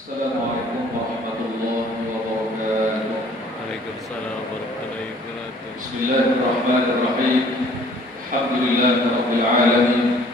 Assalamualaikum warahmatullahi wabarakatuh. Waalaikumsalam warahmatullahi wabarakatuh. Bismillahirrahmanirrahim. Alhamdulillahirabbil alamin.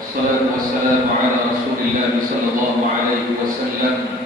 Wassalatu wassalamu ala Rasulillah sallallahu alaihi wasallam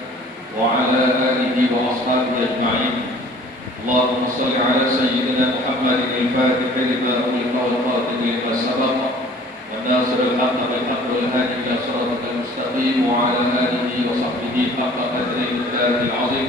wa ala alihi wa ashabihi ajma'in. Allahumma shalli ala sayyidina Muhammadin al-Fatih lima ughliqa wal khatimi lima sabaqa والناصر الحق بالحق والهادي الى صراطك المستقيم وعلى اله وصحبه حق قدره ومقداره العظيم.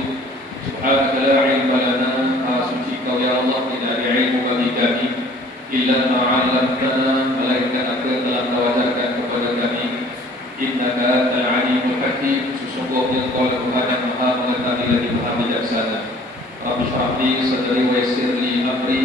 سبحانك لا علم لنا suci kau ya Allah, tidak ada ilmu bagi kami illa ma 'allamtana, melainkan apa yang telah kau ajarkan kepada kami. Innaka antal alimul hakim, sesungguhnya kau adalah Tuhan yang maha mengetahui lagi maha bijaksana. Rabbi shrah li sadri wa yassir li amri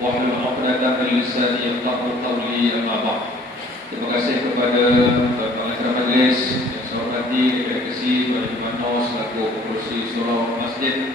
wahlul 'uqdatam min lisani yafqahu qawli, amma ba'd. Terima kasih kepada pengacara majlis yang saya hormati, Direksi Tuan Haji Mano selaku Pengerusi Surau Masjid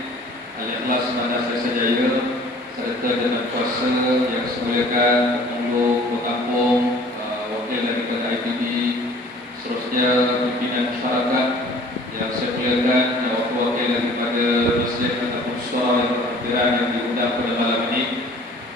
Al-Ikhlas Manas Desa Jaya, serta dengan kuasa yang saya muliakan Pengelola Kampung, wakil dari Ketua IPB, seterusnya pimpinan masyarakat yang saya muliakan, dan wakil daripada masjid ataupun surau yang berhadiran yang diundang pada malam ini,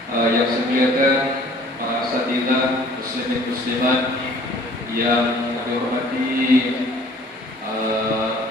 yang saya muliakan para asatidzah muslimin muslimat yang kami hormati,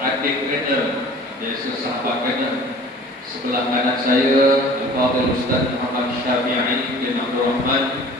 adik kena, biasa sahabat kena. Sebelah kanan saya Al-Fadhil Ustaz Muhammad Syafi'i bin Abdul Rahman.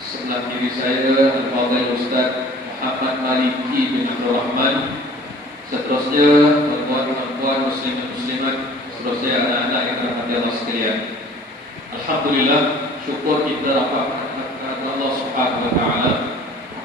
Sebelah kiri saya Al-Fadhil Ustaz Muhammad Maliki bin Abdul Rahman. Seterusnya tuan-tuan muslimin muslimat, seterusnya anak-anak yang dirahmati Allah sekalian. Alhamdulillah, syukur kita dapat Allah Subhanahu wa taala.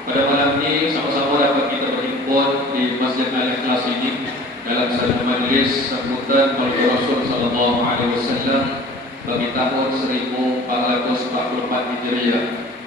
Pada malam ini sama-sama dapat kita berhimpun di Masjid Al-Ikhlas ini dalam satu majlis sambutan Maulid Rasul sallallahu alaihi wasallam bagi tahun 1444 Hijriah.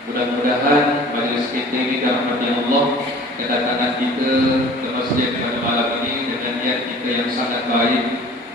Mudah-mudahan majlis kita ini dirahmati Allah, kedatangan kita ke masjid pada malam ini dengan niat kita yang sangat baik,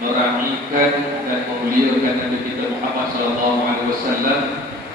meraihkan dan memuliakan Nabi kita Muhammad sallallahu alaihi wasallam.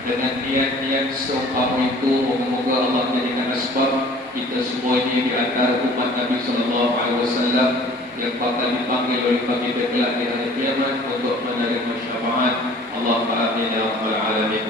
Dengan niat-niat seumpama itu, moga-moga Allah menjadikan asbab kita semua ini di antara umat Nabi sallallahu alaihi wasallam yang bakal dipanggil oleh Nabi kelak di hari kiamat untuk menerima syafaat. Allahumma amin ya rabbal alamin.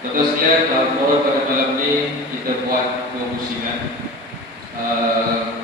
Tuan-tuan sekalian, pada malam ini kita buat dua musingan.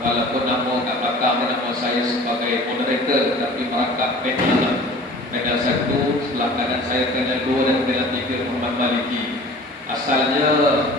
Walaupun nama tak belakang nama saya sebagai moderator, tapi merangkap panel. Panel 1, sebelah kanan saya panel 2 dan panel 3 Muhammad Maliki. Asalnya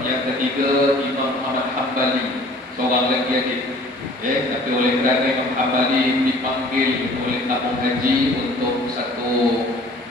yang ketiga Imam Muhammad Hambali, seorang lagi adik. Tapi oleh kerana Imam Hambali dipanggil oleh tabung haji untuk satu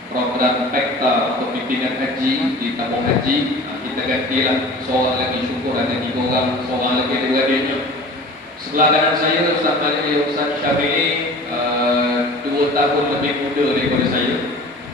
program pekta untuk pimpinan haji di tabung haji, kita gantilah seorang lagi, syukur ada 3 orang, seorang lagi ada 2 adiknya. Sebelah kanan saya Ustaz Maliki Ustaz Syafi'i, 2 tahun lebih muda daripada saya.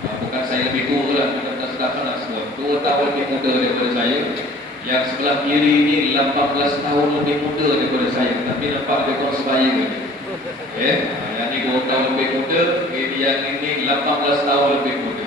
Bukan saya lebih tua lah, kita sedap sangat semua. 2 tahun lebih muda daripada saya. Yang sebelah kiri ini 18 tahun lebih muda daripada saya. Tapi nampak ada kawan sebaya ke? Yang ini 2 tahun lebih muda, yang ini 18 tahun lebih muda.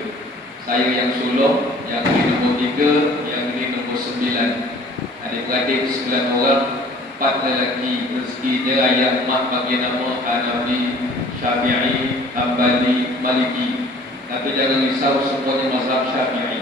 Saya yang sulung, yang ini nombor 3, yang ini nombor 9. Adik-adik 9 orang, 4 lelaki. Rezekinya ayah mak bagi nama Hanafi, Syafi'i, Hambali, Maliki. Tapi jangan risau, semuanya mazhab Syafi'i.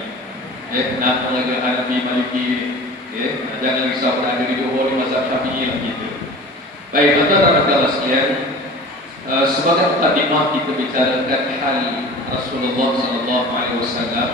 Nama lagi Hanafi, Maliki. Jangan risau, ada di dua mazhab Syafi'i lah kita. Baik, tuan-tuan dan sekalian, sebagai mukadimah kita bicarakan hal Rasulullah sallallahu alaihi wasallam.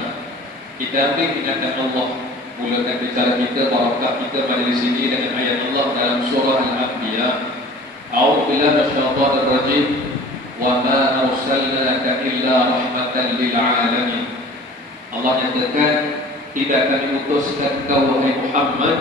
Kita ambil ingatkan Allah. Mulakan bicara kita, barakah kita majlis ini dengan ayat Allah dalam surah Al-Anbiya. A'udzu billahi minasyaitonir rajim. Wa ma arsalnaka illa rahmatan lil alamin. Allah nyatakan, tidak kami utuskan kau wahai Muhammad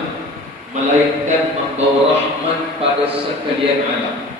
melainkan membawa rahmat pada sekalian alam.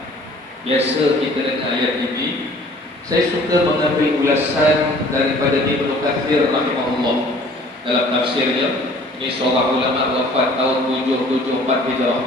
Biasa kita dengan ayat ini, saya suka mengambil ulasan daripada Ibnu Katsir rahimahullah dalam tafsirnya. Ini seorang ulama wafat tahun 774 Hijrah.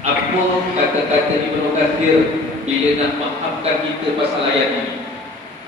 Apa kata-kata Ibnu Katsir bila nak maafkan kita pasal ayat ini?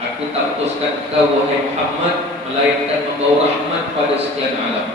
Aku tak utuskan kau wahai Muhammad melainkan membawa rahmat pada sekalian alam.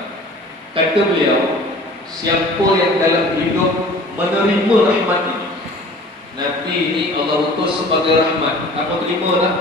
Kata beliau, siapa yang dalam hidup menerima rahmat ini, Nabi ini Allah utus sebagai rahmat. Kamu terima tak?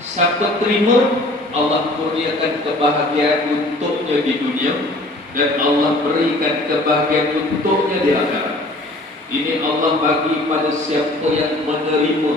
Siapa terima, Allah kurniakan kebahagiaan untuknya di dunia, dan Allah berikan kebahagiaan untuknya di akhirat. Ini Allah bagi pada siapa yang menerima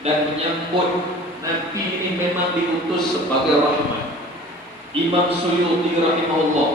dan menyambut Nabi ini memang diutus sebagai rahmat. Imam Suyuti rahimahullah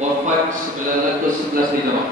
wafat 1911 Hijrah,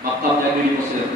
makamnya di Mesir.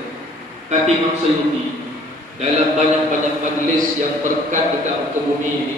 Kata Imam Suyuti, dalam banyak-banyak majlis yang berkat dekat muka bumi ini,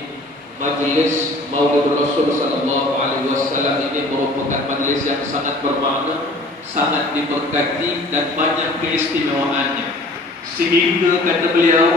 majlis Maulid Rasul sallallahu alaihi wasallam ini merupakan majlis yang sangat bermakna, sangat diberkati dan banyak keistimewaannya. Sehingga kata beliau,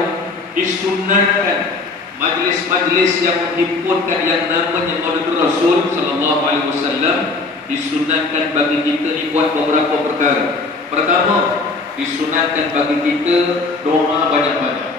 disunatkan majlis-majlis yang menghimpunkan yang namanya Maulid Rasul sallallahu alaihi wasallam, disunatkan bagi kita dibuat beberapa perkara. Pertama, disunatkan bagi kita doa banyak-banyak.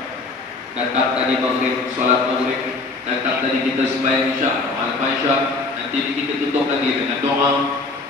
Datang tadi maghrib, solat maghrib, datang tadi kita sembahyang isya, al-isya, nanti kita tutup lagi dengan doa.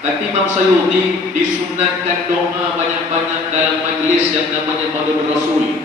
Kata Imam Suyuti, disunatkan doa banyak-banyak dalam majlis yang namanya Maulid Rasul.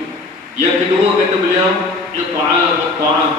Yang kedua kata beliau, it'am ta'am,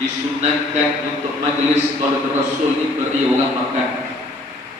disunatkan untuk majlis Maulid Rasul ini beri orang makan.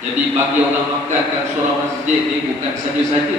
Jadi bagi orang makan kan surau masjid ni bukan saja-saja,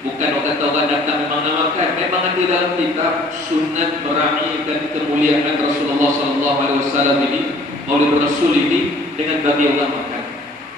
bukan orang kata orang datang memang nak makan. Memang ada dalam kitab sunat meraihkan kemuliaan Rasulullah sallallahu alaihi wasallam ini, Maulid Rasul ini, dengan bagi orang makan.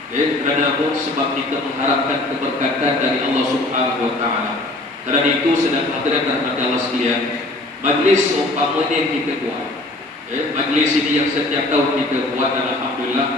Kerana apa? Sebab kita mengharapkan keberkatan dari Allah Subhanahu wa taala. Kerana itu sedang hadirin rahmat Allah sekalian, majlis umpamanya yang kita buat, majlis ini yang setiap tahun kita buat, dan alhamdulillah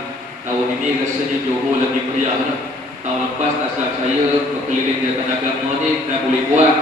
tahun ini rasanya Johor lebih meriah lah. Tahun lepas tak salah saya berkeliling jabatan agama ni dah boleh buat,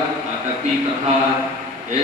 tapi terhad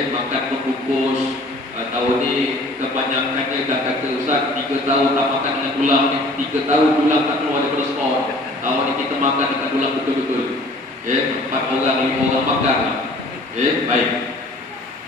makan membungkus. Tahun ni kebanyakannya dah kata, Ustaz 3 tahun tak makan dengan tulang ni, 3 tahun tulang tak keluar daripada store. Tahun ni kita makan dengan tulang betul-betul. 4 orang, 5 orang makan lah. Baik.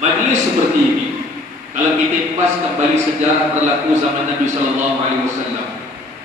Majlis seperti ini, kalau kita pas kembali sejarah berlaku zaman Nabi SAW,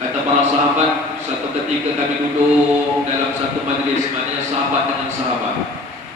kata para sahabat, satu ketika kami duduk dalam satu majlis, maknanya sahabat dengan sahabat,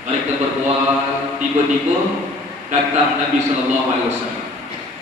mereka berbual, tiba-tiba datang Nabi SAW.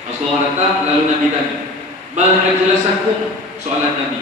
Rasulullah datang, lalu Nabi tanya, "Ma ajlasakum?" Soalan Nabi,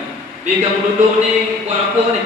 "Ni kamu duduk ni buat apa ni?"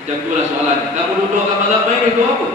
Macam itulah soalan, "Kamu duduk ramai-ramai ni buat apa?"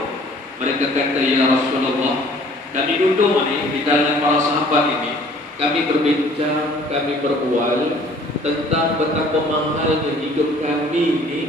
Mereka kata, "Ya Rasulullah, kami duduk ni di kalangan para sahabat ini, kami berbincang, kami berbual tentang betapa mahalnya hidup kami ini.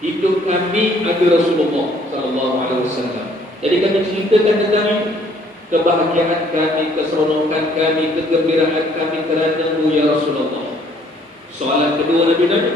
Hidup kami ada Rasulullah sallallahu alaihi wasallam. Jadi kami ceritakan tentang itu, kebahagiaan kami, keseronokan kami, kegembiraan kami kerana-Mu ya Rasulullah." Soalan kedua Nabi tanya,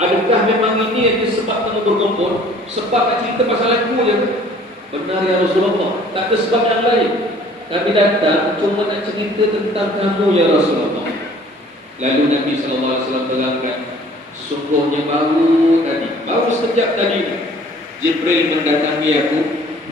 "Adakah memang ini yang sebab kamu berkumpul? Sebab nak cerita pasal aku je?" "Benar ya Rasulullah, tak ada sebab yang lain. Kami datang cuma nak cerita tentang kamu ya Rasulullah." Lalu Nabi SAW terangkan, "Sungguhnya baru sekejap tadi Jibril mendatangi aku,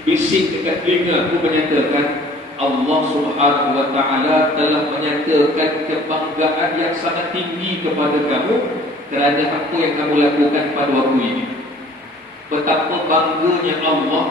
bisik dekat telinga aku menyatakan, Allah Subhanahu wa taala telah menyatakan kebanggaan yang sangat tinggi kepada kamu kerana apa yang kamu lakukan pada waktu ini. Betapa bangganya Allah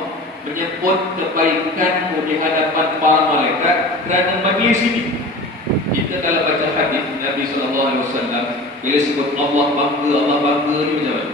menyebut kebaikanmu di hadapan para malaikat kerana majlis ini." Kita kalau baca hadis Nabi SAW, bila sebut Allah bangga ni macam mana?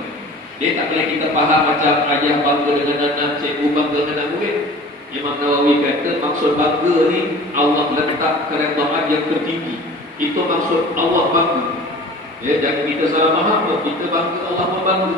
Dia tak boleh kita faham macam ayah bangga dengan anak, cikgu bangga dengan anak murid. Imam Nawawi kata maksud bangga ni Allah letak keredaan yang tertinggi. Itu maksud Allah bangga. Jangan kita salah faham, kita bangga Allah pun bangga.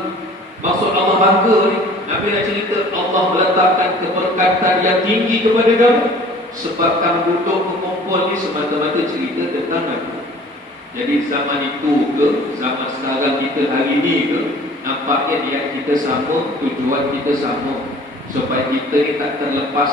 Maksud Allah bangga ni, Nabi nak cerita Allah meletakkan keberkatan yang tinggi kepada kamu sebab kamu duduk mengumpul ni semata-mata cerita tentang aku. Jadi zaman itu ke, zaman sekarang kita hari ini ke, nampaknya niat kita sama, tujuan kita sama, supaya kita ni tak terlepas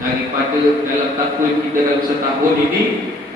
daripada dalam takwil kita dalam setahun ini.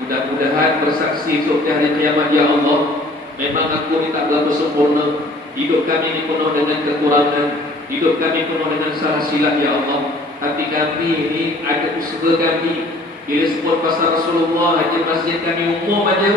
Mudah-mudahan bersaksi untuk hari kiamat, ya Allah, memang aku ni tak berapa sempurna, hidup kami ni penuh dengan kekurangan, hidup kami penuh dengan salah silap, ya Allah. Tapi kami ini ada usaha kami. Bila sebut pasal Rasulullah, hanya masjid kami umum aja,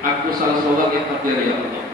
aku salah seorang yang takdir, ya Allah.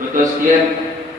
Betul sekian,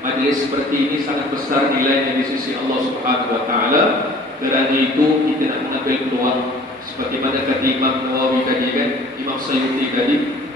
majlis seperti ini sangat besar nilainya di sisi Allah Subhanahu wa taala. Kerana itu kita nak mengambil peluang Seperti mana kata Imam Nawawi tadi kan, Imam Sayyuti tadi,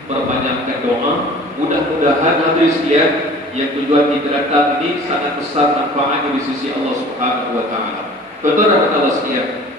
perbanyakkan doa. Mudah-mudahan hadirin sekalian, yang tujuan kita datang ini sangat besar manfaatnya di sisi Allah Subhanahu wa taala. Betul dan Allah sekalian.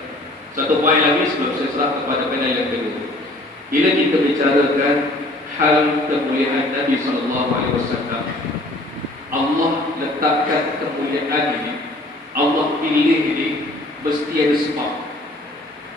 Satu poin lagi sebelum saya serah kepada panel yang kedua. Bila kita bicarakan hal kemuliaan Nabi sallallahu alaihi wasallam, Allah letakkan kemuliaan ini, Allah pilih ini mesti ada sebab.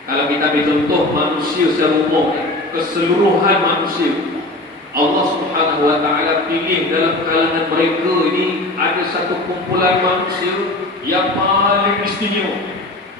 Kalau kita ambil contoh manusia secara umum, keseluruhan manusia, Allah Subhanahu wa taala pilih dalam kalangan mereka ini ada satu kumpulan manusia yang paling istimewa.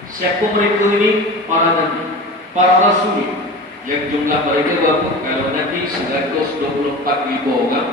Siapa mereka ini? Para nabi, para rasul. Yang jumlah mereka berapa? Kalau nabi 124,000 orang,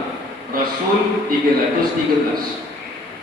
rasul 313.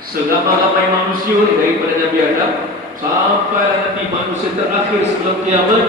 Seramai-ramai manusia daripada Nabi Adam sampai nanti manusia terakhir sebelum kiamat,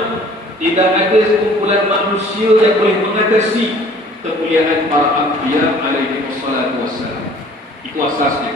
tidak ada sekumpulan manusia yang boleh mengatasi kemuliaan para anbiya alaihi wassalatu wassalam. Itu asasnya.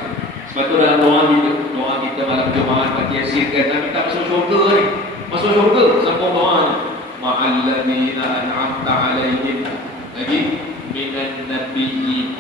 Sebab itu dalam doa kita malam Jumaat Mati Yasin kan, nak minta masuk syurga ni. Masuk syurga, sambung doa ni. Ma'alladina an'amta alaihim. Lagi minan nabiyyin.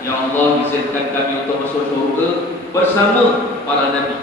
Ya Allah, izinkan kami untuk masuk syurga bersama para nabi.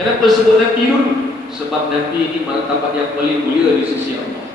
Kenapa sebut nabi dulu? Sebab nabi ini martabat yang paling mulia di sisi Allah.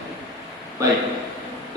Baik.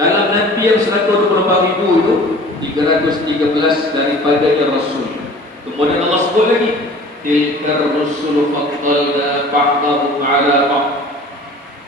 Dalam nabi yang 124,000 itu 313 daripada yang rasul. Kemudian Allah sebut lagi, tilkar rusulu faddalna ba'dahum 'ala ba'd.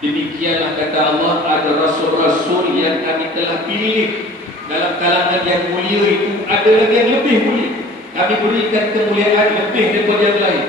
Demikianlah kata Allah, ada rasul-rasul yang kami telah pilih dalam kalangan yang mulia itu, ada lagi yang lebih mulia. Kami berikan kemuliaan lebih daripada yang lain.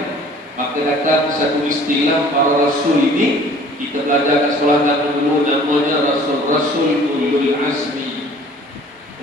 Maka datang satu istilah para rasul ini, kita belajar kat sekolah dulu, namanya rasul-rasul ulul azmi.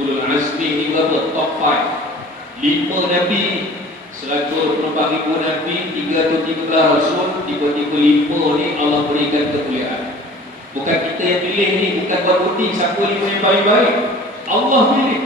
Ulul azmi ini berapa? Top 5. 5 nabi, 124,000 nabi, 313 rasul, tiba-tiba 5 ni Allah berikan kemuliaan. Bukan kita yang pilih ni, bukan buat putih siapa 5 yang baik-baik. Allah pilih.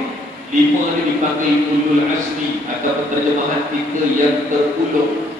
5 ni dipanggil ulul azmi, atau terjemahan kita yang terulung.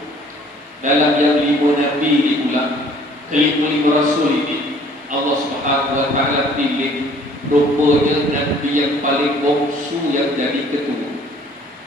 Dalam yang 5 nabi diulang, kelima-lima rasul ini Allah Subhanahu wa taala pilih rupanya nabi yang paling bongsu yang jadi ketua.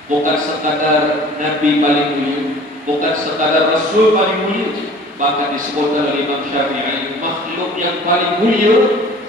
Bukan sekadar nabi paling mulia, bukan sekadar rasul paling mulia, bahkan disebutkan oleh Imam Syafi'i, makhluk yang paling mulia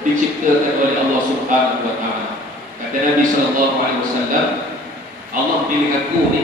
diciptakan oleh Allah Subhanahu wa taala. Kata Nabi sallallahu alaihi wasallam, Allah pilih aku ni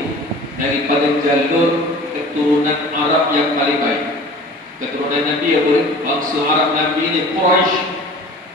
daripada jalur keturunan Arab yang paling baik. Keturunan Nabi apa ni? Bangsa Arab Nabi ni Quraisy,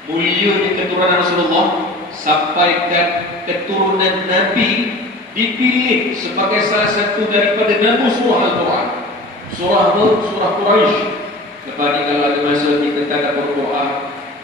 mulia ni keturunan Rasulullah, sampai ke keturunan Nabi dipilih sebagai salah satu daripada nama surah Al-Quran. Surah apa? Surah Quraisy. Lepas ni kalau ada masa kita tadabbur Quran,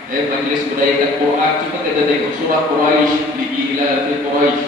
majlis berdayakan Quran, cuba kita tengok surah Quraisy, li'ilal fil Quraisy.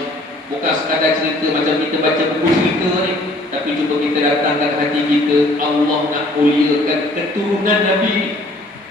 Bukan sekadar cerita macam kita baca buku cerita ni, tapi cuba kita datangkan hati kita, Allah nak muliakan keturunan Nabi.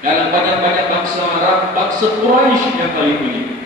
Dalam banyak-banyak bangsa Arab, bangsa Quraisy yang paling mulia.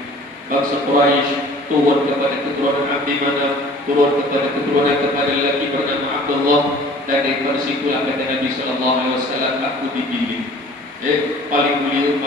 Bangsa Quraisy turun kepada keturunan Abdi Manaf, turun kepada lelaki bernama Abdullah, dan daripada situlah kata Nabi sallallahu alaihi wasallam, aku dipilih. Paling mulia.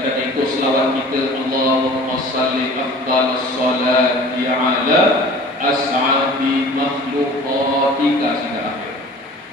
Kerana itu selawat kita, Allahumma salli afdalas salati ala as'adi makhluqatika sehingga akhir.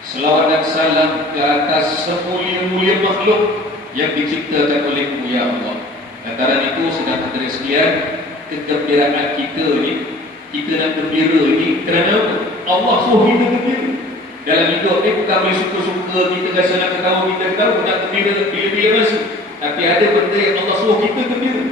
Selawat dan salam ke atas semulia-mulia makhluk yang diciptakan oleh-Mu ya Allah. Antara itu sedang terus sekian, kegembiraan kita ni, kita nak gembira ni kerana Allah suruh kita gembira. Dalam hidup ni bukan boleh suka-suka, kita rasa nak ketawa, kita tahu nak gembira bila-bila masa. Tapi ada benda yang Allah suruh kita gembira.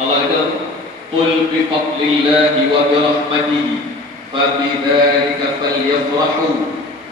Allah kata, qul bi fadlillahi wa bi rahmatihi fa bidzalika falyafrahu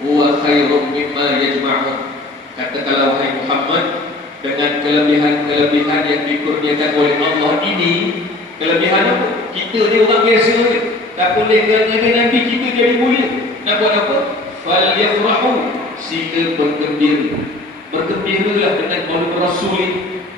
huwa khairum mimma yajma'un. Katakanlah wahai Muhammad, dengan kelebihan-kelebihan yang dikurniakan oleh Allah ini. Kelebihan apa? Kita ni orang biasa je, tak boleh kerana Nabi kita jadi mulia. Nak buat apa? Falyafrahu, sila bergembira. Bergembiralah dengan maulid Rasul.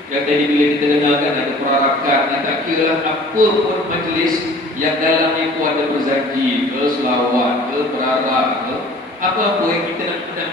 Yang tadi bila kita dengarkan ada perarakan, tak kira apa pun majlis yang dalam itu ada berzanji, ke selawat, ke berharap, apa-apa yang kita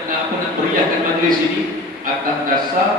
nak meriahkan majlis ini, atas dasar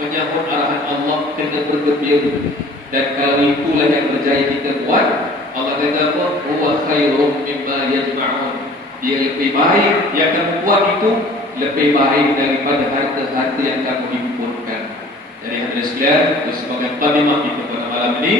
menyambut arahan Allah kena bergembira. Dan kalau itulah yang berjaya kita buat, Allah kata apa? Huwa khairum mimma yajma'un. Dia lebih baik, yang kamu buat itu lebih baik daripada harta-harta yang kamu himpunkan. Jadi hadirin sekalian, itu sebagai qadimah kita pada malam ini.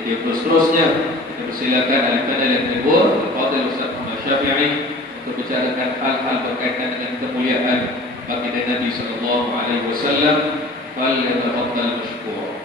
Jadi terus-terusnya kita persilakan ahli-ahli yang berhubung kepada Ustaz Muhammad Syafi'i untuk bicarakan hal-hal berkaitan dengan kemuliaan baginda Nabi sallallahu alaihi wasallam. Falyatafaddal mashkur.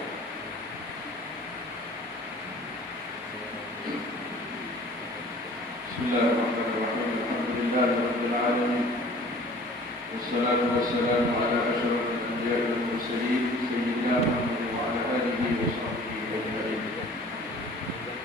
Bismillahirrahmanirrahim. Alhamdulillahirabbil alamin. Wassalatu wassalamu ala asyrafil anbiya'i wal mursalin sayyidina Muhammad wa ala alihi wa sahbihi ajma'in.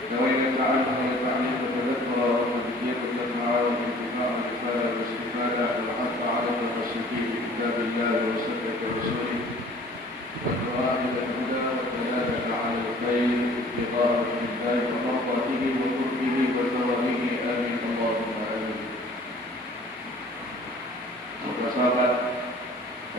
Nawaina ta'ala wa ta'ala tadhakkara wa dhikra al-ma'arif intifa'a al-ifada wa istifada wal 'atfa 'ala al-rasulin bi kitabillah wa sunnati rasulih wa qira'ati al-huda wa taladata 'ala al-khair ibtigha'a billahi wa mardatihi wa qurbihi wa thawabihi. Amin Allahumma amin. Para sahabat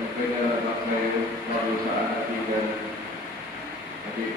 Al-Qaeda Bakhir Baru Sa'anati dan adik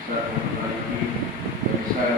Ustaz Maliki Barisan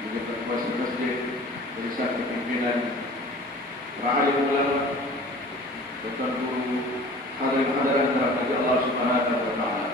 juga terkuasa masjid Barisan kepimpinan para alim ulama dan guru hadirin rahmati Allah Subhanahu wa taala.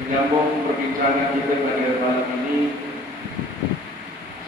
Menyambung perbincangan kita pada malam ini,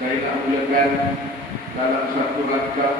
saya nak mulakan dalam satu rangkap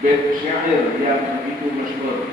bait syair yang begitu masyhur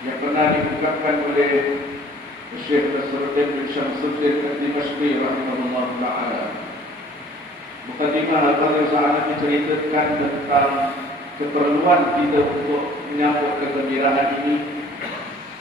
yang pernah diungkapkan oleh Syekh Nasruddin bin Syamsuddin Ad-Dimashqi rahimahullah ta'ala. Muqaddimah al-Qadri Sa'ana menceritakan tentang keperluan kita untuk menyambut kegembiraan ini,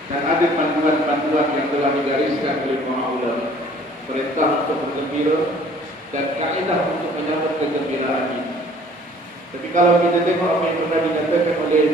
dan ada panduan-panduan yang telah digariskan oleh para ulama, perintah untuk bergembira dan kaedah untuk menyambut kegembiraan ini. Tapi kalau kita tengok apa yang pernah dinyatakan oleh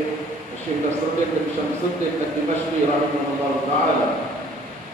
Syekh Nasruddin bin Syamsuddin Ad-Dimashqi rahimahullah ta'ala,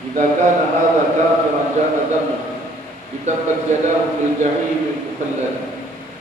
"Idza kana hadza kafiran ja'a damu bitabbat yadahu fil jahim al-mukhallad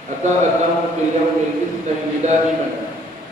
ata annahu fil yawm al-ithnain da'iman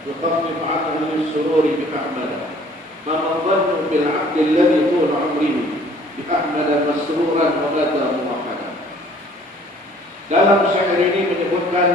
yukhaffif 'anhu lis-surur bi ahmad ma dhannu bil 'abd alladhi tul 'umrihi bi ahmad masruran wa mata muwahhadan." Dalam syair ini menyebutkan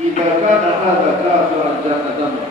idza kana hadza kafiran ja'a damu,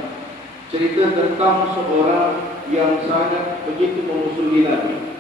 cerita tentang seorang yang sangat begitu memusuhi Nabi,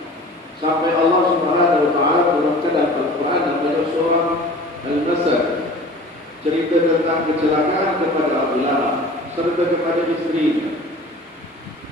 sampai Allah Subhanahu wa taala berfirman dalam Al-Quran kepada seorang Al-Masad, cerita tentang kecelakaan kepada Abu Lahab serta kepada isterinya.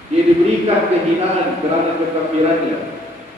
Dia diberikan kehinaan kerana kekafirannya,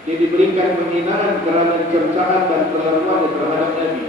dia diberikan penghinaan kerana cercaan dan kelakuannya terhadap Nabi,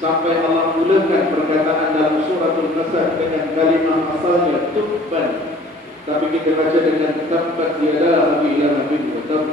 sampai Allah mulakan perkataan dalam suratul Masad dengan kalimah asalnya tubban, tapi kita baca dengan tabbat yada Abi Lahab wa tabb.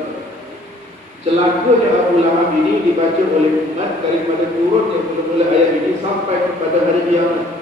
Celakanya Abu Lahab ini dibaca oleh umat daripada turunnya mula-mula ayat ini sampai kepada hari kiamat.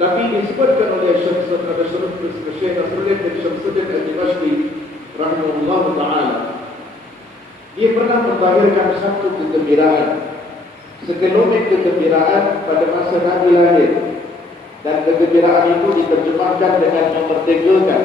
Tapi disebutkan oleh Syekh Nasruddin bin Syamsuddin Ad-Dimashqi rahimahullah ta'ala, dia pernah mentahirkan satu kegembiraan, sekelumit kegembiraan pada masa Nabi lahir, dan kegembiraan itu diterjemahkan dengan memerdekakan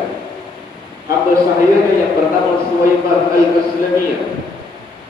hamba sahayanya yang bernama Suwaibah Al-Aslamiyah,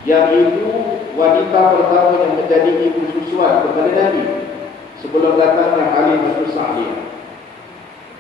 yang itu wanita pertama yang menjadi ibu susuan kepada Nabi sebelum datangnya Halimatus Sa'diyah.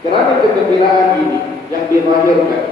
Kerana kegembiraan ini yang dilahirkan,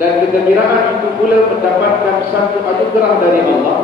dan kegembiraan itu pula mendapatkan satu anugerah dari Allah,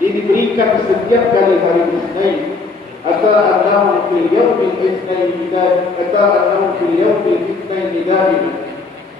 dia diberikan setiap kali hari Isnin, atau annahu fil yawmil itsnain atau annahu fil yawmil itsnain daim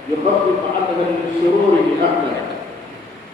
yukhaffif 'anhu al-surur bi ahmad.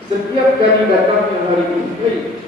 Setiap kali datangnya hari Isnin,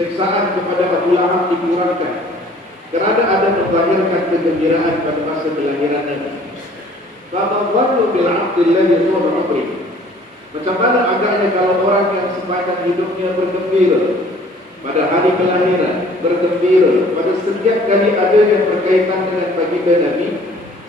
siksaan kepada Abu Lahab dikurangkan kerana ada melahirkan kegembiraan pada masa kelahiran Nabi. Kama dhannu bil 'abd alladhi tul 'umri. Macam mana agaknya kalau orang yang sepanjang hidupnya bergembira pada hari kelahiran, bergembira pada setiap kali ada yang berkaitan dengan baginda Nabi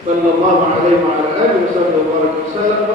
sallallahu alaihi wasallam,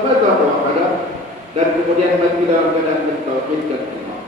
dan kemudian mati dalam keadaan mentauhidkan Allah.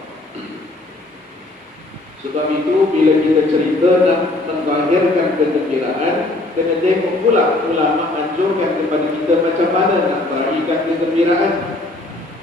Sebab itu bila kita cerita dan melahirkan kegembiraan, kena tengok pula ulama anjurkan kepada kita macam mana nak kegembiraan.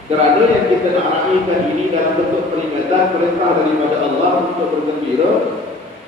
Kerana yang kita nak raikan ini dalam bentuk peringatan perintah daripada Allah untuk bergembira,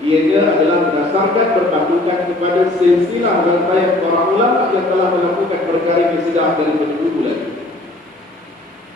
ianya adalah berdasarkan berpandukan kepada silsilah rantaian para ulama yang telah melakukan perkara ini sejak dari dulu lagi.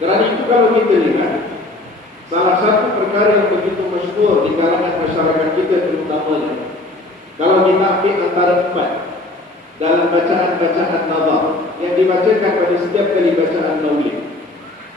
Kerana itu kalau kita lihat, salah satu perkara yang begitu masyhur di kalangan masyarakat kita terutamanya, kalau kita ambil antara 4 dalam bacaan-bacaan nazar yang dibacakan pada setiap kali bacaan maulid,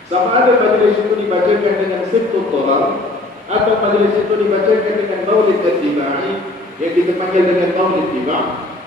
sama ada majlis itu dibacakan dengan Sibtut Torar atau majlis itu dibacakan dengan Maulid Al-Tibai yang kita panggil dengan Maulid Tiba',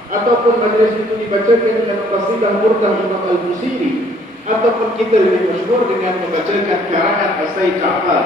ataupun majlis itu dibacakan dengan Qasidah Burdah Imam Al-Busiri, ataupun kita lebih masyhur dengan membacakan karangan Sayyid Ja'far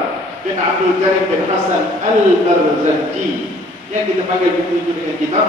bin Abdul Karim bin Hasan Al-Barzanji yang kita panggil buku itu dengan kitab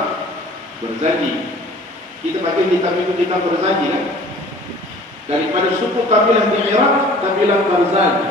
Barzanji. Kita panggil kitab itu kitab Barzanji kan? Daripada suku kabilah di Iraq, kabilah Barzanji.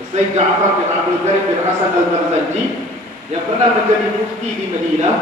Sayyid Ja'far bin Abdul Karim bin Hasan Al-Barzanji yang pernah menjadi mufti di Madinah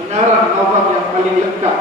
mengarang nazam yang paling lengkap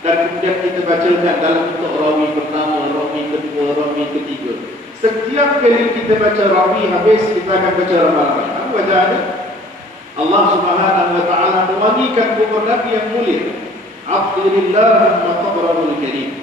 dan kemudian kita bacakan dalam bentuk rawi pertama, rawi kedua, rawi ketiga. Setiap kali kita baca rawi habis, kita akan baca ramai-ramai. Apa bacaannya? Allah Subhanahu wa taala mewangikan umur Nabi yang mulia. Abdulillah maqabrul karim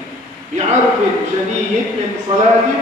bi'arfin syadid min salatin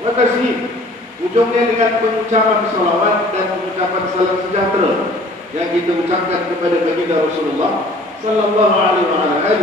wa taslim. Ujungnya dengan pengucapan salawat dan pengucapan salam sejahtera yang kita ucapkan kepada baginda Rasulullah sallallahu alaihi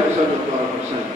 wasallam.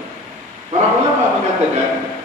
Para ulama mengatakan,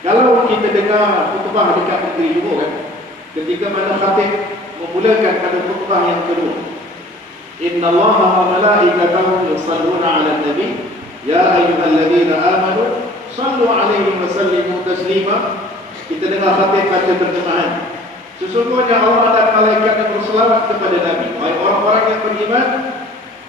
kalau kita dengar khutbah dekat negeri Johor kan, ketika mana khatib memulakan pada khutbah yang kedua, innallaha wa malaikatahu yusalluna 'alan nabi ya ayyuhalladzina amanu sallu 'alaihi wa sallimu taslima. Kita dengar khatib baca terjemahan, sesungguhnya Allah dan malaikat yang berselawat kepada Nabi. Wahai orang-orang yang beriman,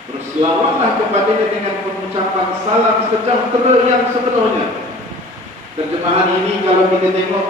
berselawatlah kepadanya dengan pengucapan salam sejahtera yang sepenuhnya. Terjemahan ini kalau kita tengok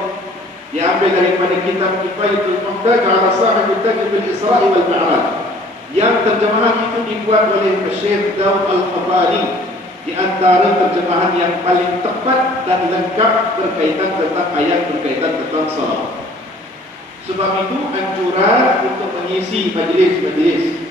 diambil daripada kitab Kifayatul Muhtaj ala Sahib Tajib al-Isra'i wal Mi'raj, yang terjemahan itu dibuat oleh Syekh Daud Al-Khafari, di antara terjemahan yang paling tepat dan lengkap berkaitan tentang ayat berkaitan tentang salat. Sebab itu anjuran untuk mengisi majlis-majlis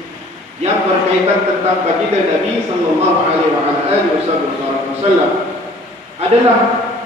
yang berkaitan tentang baginda Nabi sallallahu alaihi wasallam adalah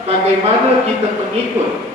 bagaimana kita mengikut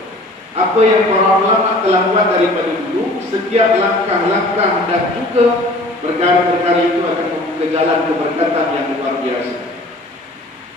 apa yang para ulama telah buat daripada dulu. Setiap langkah-langkah dan juga perkara-perkara itu akan membuka jalan keberkatan yang luar biasa.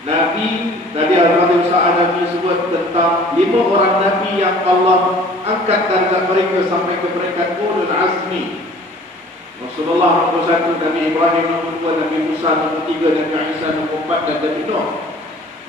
Nabi tadi Al-Fatihah Sa'ad Nabi sebut tentang 5 orang Nabi yang Allah angkat darjat mereka sampai ke peringkat ulul azmi. Rasulullah nombor 1, Nabi Ibrahim nombor 2, Nabi Musa nombor 3, Nabi Isa nombor 4 dan Nabi Nuh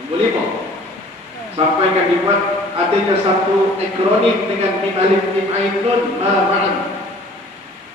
nombor 5. Sampai kan dibuat adanya satu akronim dengan mim alif mim ain nun ma ma'an.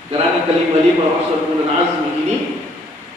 Kerana kelima-lima Rasul ulul azmi ini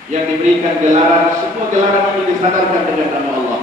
yang diberikan gelaran, semua gelaran ini disadarkan dengan nama Allah.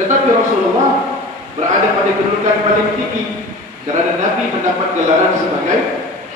Tetapi Rasulullah berada pada kedudukan paling tinggi kerana Nabi mendapat gelaran sebagai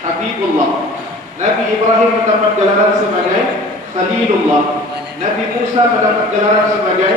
Habibullah, Nabi Ibrahim mendapat gelaran sebagai Khalilullah, Nabi Musa mendapat gelaran sebagai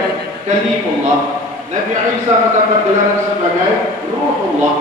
Kalimullah, Nabi Isa mendapat gelaran sebagai Ruhullah,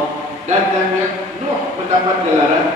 dan Nabi Nuh mendapat gelaran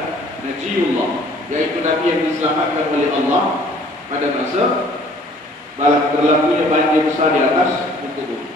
Najiyullah, yaitu Nabi yang diselamatkan oleh Allah pada masa berlakunya banjir besar di atas muka bumi.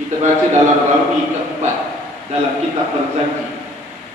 Kita baca dalam rawi keempat dalam kitab Barzanji,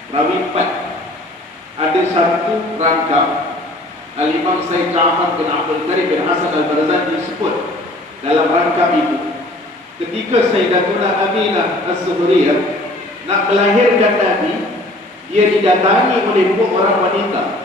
rawi 4, ada satu rangkap Al-Imam Sayyid Ja'far bin Abdul Karim bin Hasan Al-Barzanji sebut dalam rangkap itu, ketika Sayyidatuna Aminah As-Suhriyah nak melahirkan Nabi, dia didatangi oleh 2 orang wanita.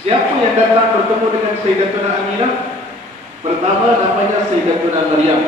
Siapa yang datang bertemu dengan Sayyidatuna Aminah? Pertama namanya Sayyidatuna Maryam,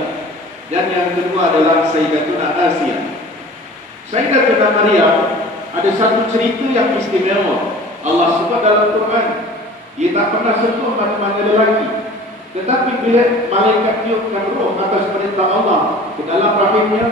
dan yang kedua adalah Sayyidatuna Asiyah. Sayyidatuna Maryam ada satu cerita yang istimewa. Allah sebut dalam Quran, dia tak pernah sentuh mana-mana lelaki, tetapi bila malaikat tiupkan roh atas perintah Allah ke dalam rahimnya,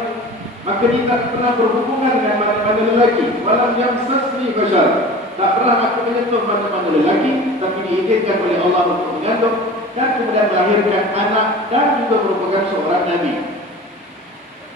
maka dia tak pernah berhubungan dengan mana-mana lelaki. Walam yamsasni bashar, tak pernah aku menyentuh mana-mana lelaki, tapi diizinkan oleh Allah untuk mengandung dan kemudian melahirkan anak dan juga merupakan seorang Nabi.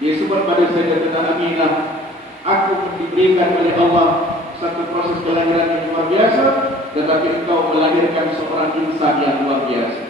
Dia sebut pada Sayyidatina Aminah, aku diberikan oleh Allah satu proses kelahiran yang luar biasa, tetapi engkau melahirkan seorang insan yang luar biasa.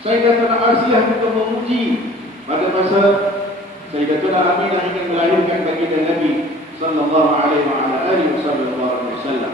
Sayyidatina Asiyah juga memuji pada masa Sayyidatina Aminah ingin melahirkan baginda Nabi sallallahu alaihi wasallam.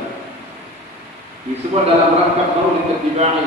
Disebut dalam rangka Maulid Tibai,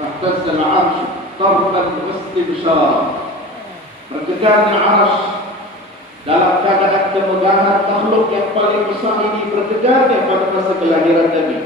fahtazza al-'arsy tarban wastibshara. Bergegarnya arsy dalam keadaan kemegahan makhluk yang paling besar ini bergegarnya pada masa kelahiran Nabi.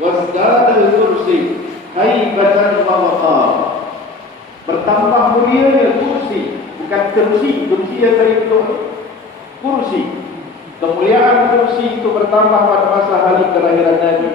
Wasdada al-kursi haibatan wa waqar. Bertambah mulianya kursi, bukan kursi yang dari itu kursi. Kemuliaan kursi itu bertambah pada masa hari kelahiran Nabi.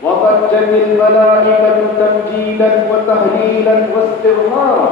Wa tajjal malaikatu tamjidan wa tahlilan wa istirhara.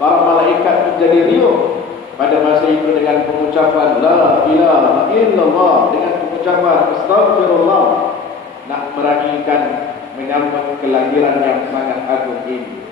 Para malaikat menjadi riuh pada masa itu dengan pengucapan la ilaha illallah, dengan pengucapan astagfirullah, nak meraihkan menyambut kelahiran yang sangat agung ini.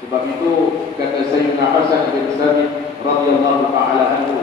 Sebab itu kata Sayyidina Hasan bin Sabit radhiyallahu ta'ala anhu,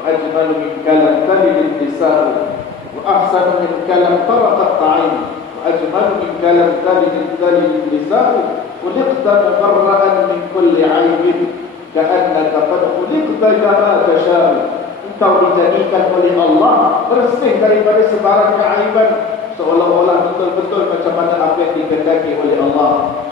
wa ajmalu min kalam talil nisa'u wa ahsanu min kalam taraqat ta'in wa ajmalu min kalam talil nisa'u khuliqta mubarra'an min kulli 'aibin ka'annaka qad khuliqta kama tasha'u. Engkau dijadikan oleh Allah bersih daripada sebarang keaiban, seolah-olah betul-betul macam mana apa yang dikehendaki oleh Allah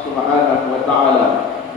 Subhanahu wa ta'ala.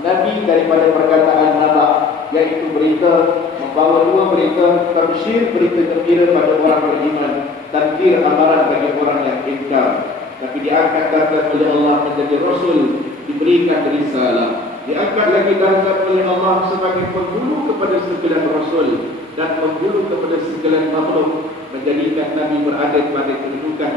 Nabi daripada perkataan naba, yaitu berita, membawa dua berita, tabsyir, berita gembira pada orang beriman, takdir, amaran bagi orang yang ingkar. Tapi diangkat darjat oleh Allah menjadi Rasul, diberikan risalah. Diangkat lagi darjat oleh Allah sebagai penghulu kepada segala Rasul dan penghulu kepada segala makhluk, menjadikan Nabi berada pada kedudukan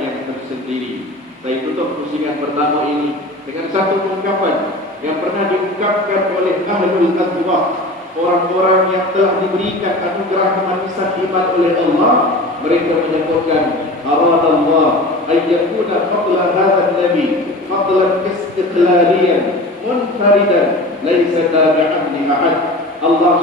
yang tersendiri. Saya tutup pusingan pertama ini dengan satu ungkapan yang pernah diungkapkan oleh Ahlul Adwah, orang-orang yang telah diberikan anugerah kemanisan iman oleh Allah. Mereka menyebutkan aradallah ayyakuna fadla hadzal nabi fadlan istiqlaliyan munfaridan laisa tabi'an li ahad. Allah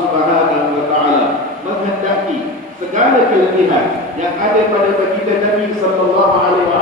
Subhanahu wa ta'ala menghendaki segala kelebihan yang ada pada baginda Nabi sallallahu alaihi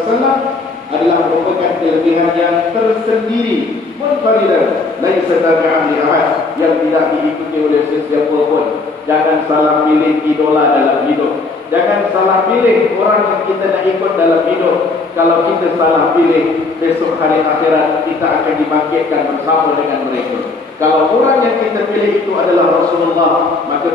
wasallam adalah merupakan kelebihan yang tersendiri, munfaridan laisa tabi'an li ahad, yang tidak diikuti oleh sesiapa pun. Jangan salah pilih idola dalam hidup. Jangan salah pilih orang yang kita nak ikut dalam hidup. Kalau kita salah pilih, besok hari akhirat kita akan dibangkitkan bersama dengan mereka. Kalau orang yang kita pilih itu adalah Rasulullah, maka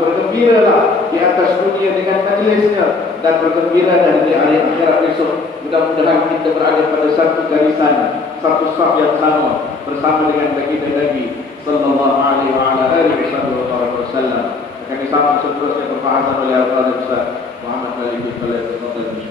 bergembiralah di atas dunia dengan majlisnya dan bergembira dan di hari akhirat besok. Mudah-mudahan kita berada pada satu garisan, satu saf yang sama bersama dengan baginda Nabi sallallahu alaihi wasallam. Akan disambung seterusnya pembahasan oleh Al-Fadhil Ustaz Muhammad Ali bin Khalid Al-Fadhil.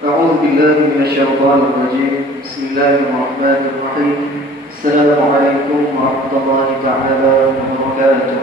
أعوذ بالله من الشيطان الرجيم. بسم الله الرحمن الرحيم. السلام عليكم ورحمة الله تعالى وبركاته.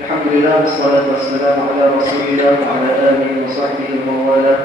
الحمد لله والصلاة والسلام على رسول الله وعلى آله وصحبه ومن والاه.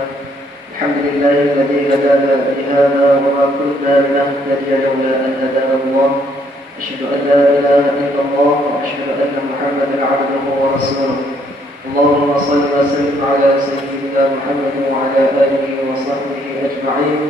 الحمد لله الذي هدانا لهذا وما كنا لنهتدي لولا أن هدانا الله. أشهد أن لا إله إلا الله وأشهد أن محمدا عبده ورسوله. اللهم صل وسلم على سيدنا محمد وعلى آله وصحبه أجمعين.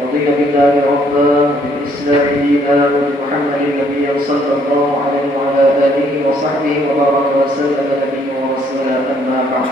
رضي بالله ربا وبالإسلام دينا وبمحمد نبيا صلى الله عليه وعلى آله وصحبه وبارك وسلم نبيا ورسولا. أما بعد.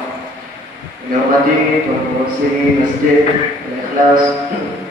Dihormati Tuan Pengurusi Masjid Al-Ikhlas,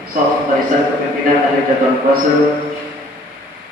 Saf Barisan Kepimpinan Ahli Jatuh Kuasa,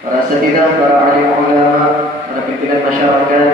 para asatidzah, para alim ulama, para pimpinan masyarakat,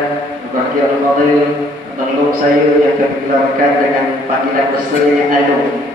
berbahagia Al-Fadhil, penelung saya yang digelarkan dengan panggilan besar yang agung,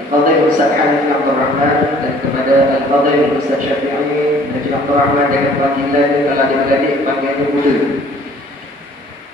Al-Fadhil Ustaz Hanif Abdul Rahman, dan kepada Al-Fadhil Ustaz Syafi'i Haji Abdul Rahman dengan panggilan adik-adik panggilan muda.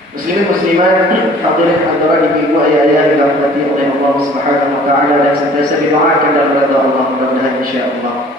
Muslimin muslimat, hadirin hadirat ibu ayah yang dirahmati oleh Allah Subhanahu wa taala dan sentiasa didoakan dalam redha Allah, mudah-mudahan insyaallah.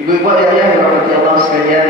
Ibu-ibu ayah yang dirahmati Allah sekalian,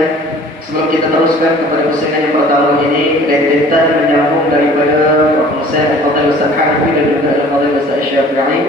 sebelum kita teruskan kepada pusingan yang pertama ini, rentetan menyambung daripada Al-Fadhil Ustaz Hanafi dan juga Al-Fadhil Ustaz Syafi'i,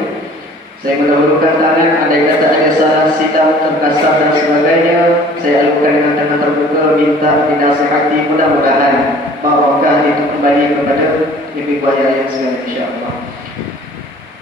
Saya mendahulukan tangan, andai kata ada salah silap, terkasar dan sebagainya, saya alukan dengan tangan terbuka, minta dinasihati, mudah-mudahan barakah itu kembali kepada ibu ayah yang sekalian, insyaAllah.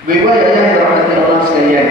Ibu ayah yang dirahmati Allah sekalian,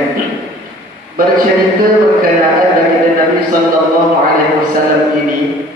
bercerita berkenaan dari Nabi Sallallahu Alaihi Wasallam ini,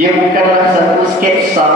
dia bukanlah satu sketsa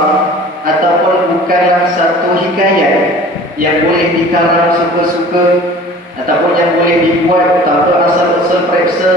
ataupun bukanlah satu hikayat yang boleh dikarang suka-suka ataupun yang boleh dibuat tanpa asal-usul periksa.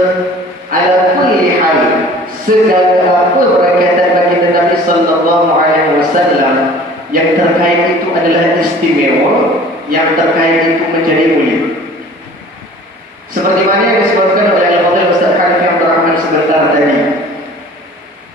Ala kulli hal, segala apa berkaitan baginda Nabi Sallallahu Alaihi Wasallam yang terkait itu adalah istimewa, yang terkait itu menjadi mulia. Seperti mana yang disebutkan oleh Al-Fadhil Ustaz Hanif Abdul Rahman sebentar tadi.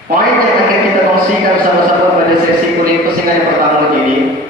Poin yang akan kita kongsikan sama-sama pada sesi kuliah pusingan yang pertama ini,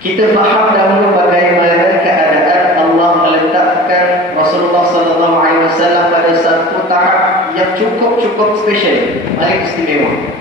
kita faham dahulu bagaimana keadaan Allah meletakkan Rasulullah Sallallahu Alaihi Wasallam pada satu tahap yang cukup spesial, paling istimewa.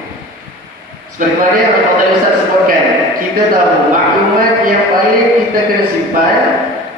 Seperti mana yang Al-Fadhil Ustaz sebutkan, kita tahu maklumat yang paling kita kena simpan,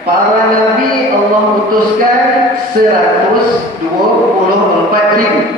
para Nabi Allah utuskan 124,000.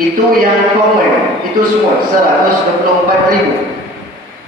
Itu yang common, itu semua 124,000.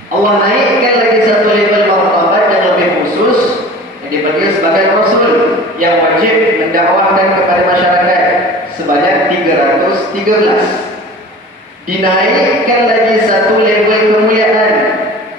Allah naikkan lagi satu level martabat yang lebih khusus, yang dipanggil sebagai Rasul yang wajib mendakwahkan kepada masyarakat sebanyak 313. Dinaikkan lagi satu level kemuliaan,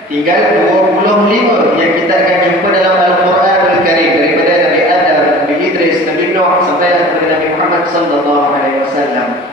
tinggal 25 yang kita akan jumpa dalam Al-Quran Al-Karim, daripada Nabi Adam, Nabi Idris, Nabi Nuh sampai kepada Nabi Muhammad Sallallahu Alaihi Wasallam.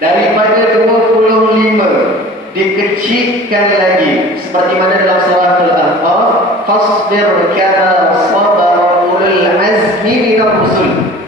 Daripada 25 dikecilkan lagi, seperti mana dalam surah Al-Ahqaf, fasbir kama sabara ulul azmi minar rusul.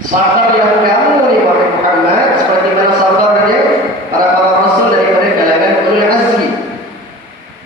Sabarlah kamu ni Muhammad seperti mana sabarnya para rasul daripada kalangan ulul azmi.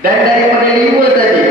Dan daripada 5 tadi,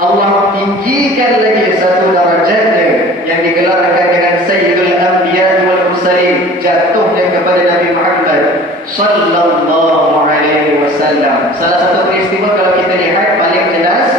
Allah tinggikan lagi satu darajatnya yang digelarkan dengan Sayyidul Anbiya wal Mursalin, jatuhnya kepada Nabi Muhammad Sallallahu Alaihi Wasallam. Salah satu peristiwa kalau kita lihat paling jelas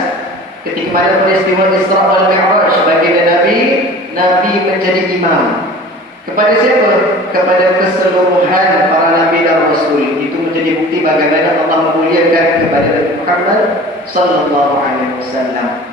ketika pada peristiwa Isra wal Mi'raj, baginda Nabi menjadi imam. Kepada siapa? Kepada keseluruhan para Nabi dan Rasul. Itu menjadi bukti bagaimana Allah memuliakan kepada Nabi Muhammad Sallallahu Alaihi Wasallam.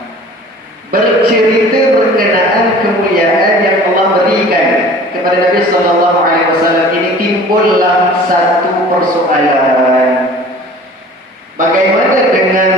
Bercerita berkenaan kemuliaan yang Allah berikan kepada Nabi Sallallahu Alaihi Wasallam ini, timbullah satu persoalan. Bagaimana dengan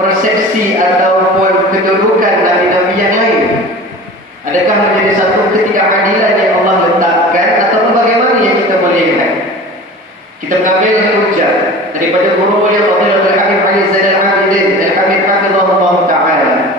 persepsi ataupun kedudukan Nabi-Nabi yang lain? Adakah menjadi satu ketidakadilan yang Allah letakkan, ataupun bagaimana yang kita boleh lihat? Kita mengambil hujah daripada guru mulia Fadil Al-Habib Ali Zainal Abidin Al-Habib Hafizahullah Ta'ala.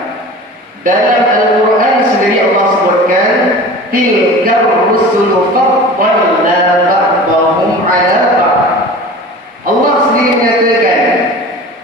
Dalam Al-Quran sendiri Allah sebutkan, tilkar rusulu faddalna ba'dahum ala ba'd. Allah sendiri menyatakan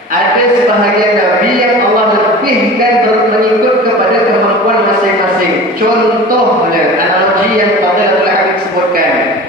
ada sebahagian Nabi yang Allah lebihkan mengikut kepada kemampuan masing-masing. Contohnya analogi yang Fadil Al-Habib sebutkan,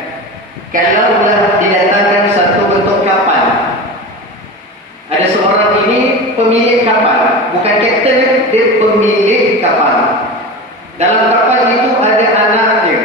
kalaulah didatangkan satu bentuk kapal, ada seorang ini pemilik kapal, bukan kapten, dia pemilik kapal. Dalam kapal itu ada anaknya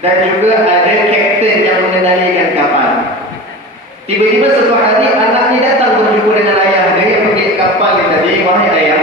dan juga ada kapten yang mengendalikan kapal. Tiba-tiba suatu hari anak ni datang berjumpa dengan ayah dia yang pemilik kapal ni tadi. Wahai ayah,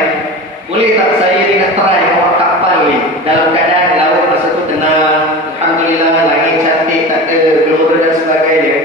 boleh tak saya ni nak try bawa kapal ni dalam keadaan laut masa tu tenang, alhamdulillah, langit cantik, tak ada gelora dan sebagainya.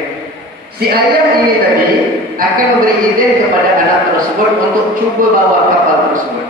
Si ayah ini tadi akan memberi izin kepada anak tersebut untuk cuba bawa kapal tersebut.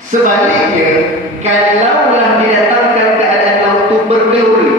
Sebaliknya, kalaulah didatangkan keadaan laut itu bergelora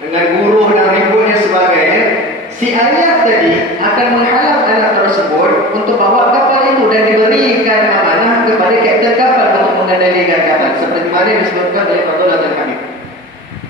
dengan guruh dan ributnya sebagainya, si ayah tadi akan menghalang anak tersebut untuk bawa kapal itu dan diberikan amanah kepada kapten kapal untuk mengendalikan kapal, seperti mana disebutkan oleh Fadil Al-Habib.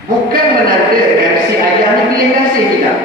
Bukan menandakan si ayah ini pilih kasih tidak,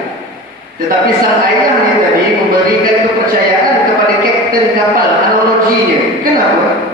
tetapi sang ayah ini tadi memberikan kepercayaan kepada kapten kapal. Analoginya, kenapa?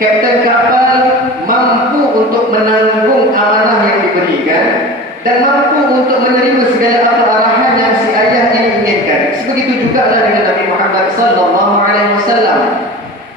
Kapten kapal mampu untuk menanggung amanah yang diberikan dan mampu untuk menerima segala apa arahan yang si ayah ini inginkan. Sebegitu juga dengan Nabi Muhammad Sallallahu Alaihi Wasallam.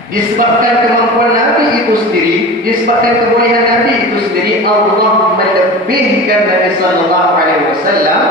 Disebabkan kemampuan Nabi itu sendiri, disebabkan kebolehan Nabi itu sendiri, Allah melebihkan Nabi sallallahu alaihi wasallam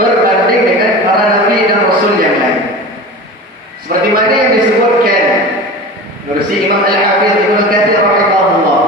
berbanding dengan para nabi dan rasul yang lain. Seperti mana yang disebutkan menurut Imam Al-Hafiz Ibnu Katsir rahimahullah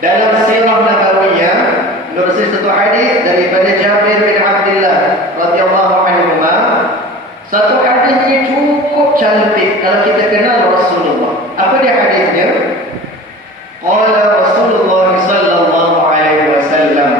dalam Sirah Nabawiyah, menurut satu hadis daripada Jabir bin Abdullah radhiyallahu anhu, satu hadis ini cukup cantik kalau kita kenal Rasulullah. Apa dia hadisnya? Qala Rasulullah sallallahu alaihi wasallam,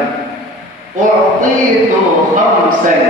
"U'titu khamsan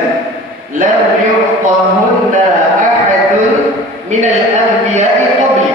lam yu'tahunna ahadun min al-anbiya'i qabli."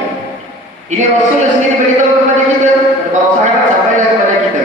Ini Rasul sendiri beritahu kepada kita, kepada para sahabat sampailah kepada kita.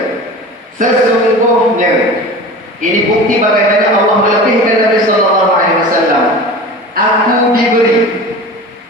Sesungguhnya ini bukti bagaimana Allah melebihkan Nabi sallallahu alaihi wasallam. Aku diberi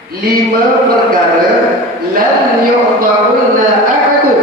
5 perkara lam yu'tahunna ahadun,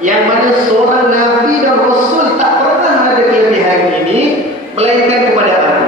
yang mana seorang nabi dan rasul tak pernah ada kelebihan ini melainkan kepada aku.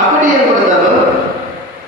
Apa dia yang pertama?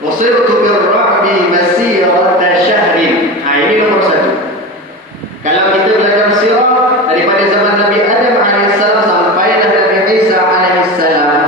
Wasirtu birra'bi masirata syahrin. Ini nomor 1. Kalau kita belajar sirah daripada zaman Nabi Adam alaihissalam sampai Nabi Isa alaihissalam,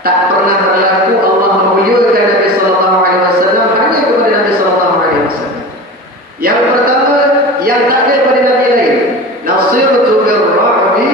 tak pernah berlaku Allah memuliakan Nabi sallallahu alaihi wasallam hanya kepada Nabi sallallahu alaihi wasallam. Yang pertama yang tak ada pada nabi lain, nasirtu birra'bi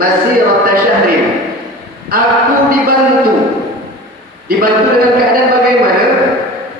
masirata syahrin. Aku dibantu dengan keadaan bagaimana?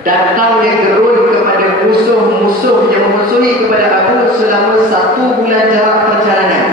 Datangnya gerun kepada musuh-musuh yang memusuhi kepada aku selama 1 bulan jarak perjalanan.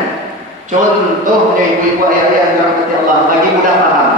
Contohnya ibu-ibu ayah-ayah yang dirahmati Allah, bagi mudah faham.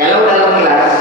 Kalau dalam kelas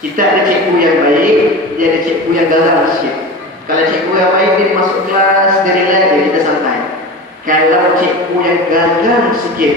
kita ada cikgu yang baik, dia ada cikgu yang garang sikit. Kalau cikgu yang baik dia masuk kelas, dia relax, kita santai. Kalau cikgu yang garang sikit,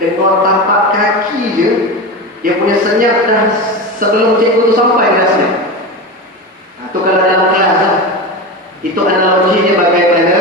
dengar tapak kaki je, dia punya senyap dah sebelum cikgu tu sampai kelasnya. Itu kalau dalam kelas lah. Itu analoginya bagaimana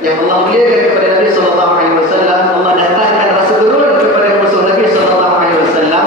yang Allah muliakan kepada Nabi sallallahu alaihi wasallam, Allah datangkan rasa gerun kepada musuh Nabi sallallahu alaihi wasallam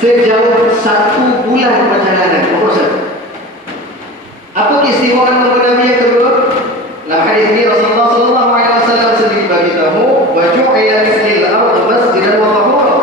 sejauh 1 bulan perjalanan. Nomor 1. Apa keistimewaan nomor Nabi yang kedua? Dalam hadis ini Rasulullah sallallahu alaihi wasallam sendiri bagi tahu, wa ju'ila lisil ardh masjidan wa tahura,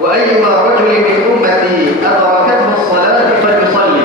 wa ayyuma rajulin min ummati adrakathu as-salat falyusalli.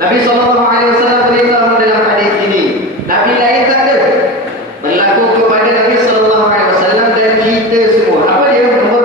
Nabi sallallahu alaihi wasallam beritahu dalam hadis ini, nabi lain tak ada, berlaku kepada Nabi sallallahu alaihi wasallam dan kita semua. Apa dia? Nomor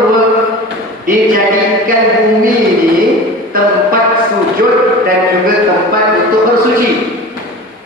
2, dijadikan bumi ini tempat sujud dan juga tempat untuk bersuci.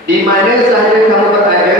Di mana sahaja kamu berada,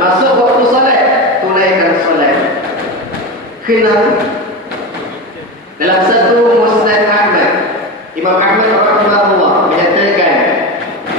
masuk waktu solat, tunaikan solat. Kenapa? Dalam satu Musnad Ahmad, Imam Ahmad rahimahullah menyatakan,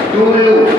dulu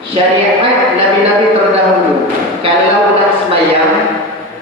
syariat nabi-nabi terdahulu, kalau nak sembahyang,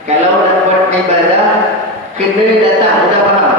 kalau nak buat ibadah, kena datang, mudah faham,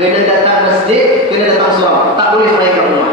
kena datang masjid, kena datang surau, tak boleh sembahyang kat rumah.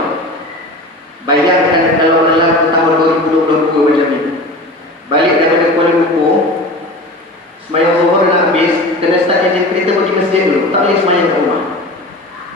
Bayangkan kalau dalam tahun 2022 macam ni, balik daripada Kuala Lumpur, sembahyang zuhur nak habis, kena start engine kereta pergi masjid dulu, tak boleh sembahyang kat rumah.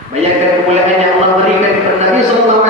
Bayangkan kemuliaan yang Allah berikan kepada Nabi SAW.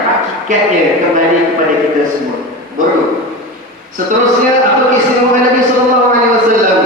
Hakikatnya kembali kepada kita semua. Baru. Seterusnya, apa keistimewaan Nabi SAW?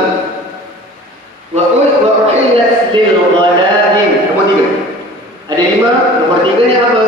Wa uhillat lil ghanaim. Nombor 3. Ada 5. Nombor 3 ni apa?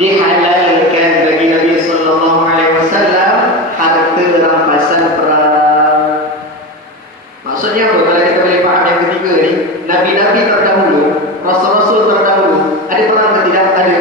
Dihalalkan bagi Nabi SAW harta rampasan perang. Maksudnya apa? Kalau kita boleh faham yang ketiga ni, nabi-nabi terdahulu, rasul-rasul terdahulu, ada perang ke tidak? Ada.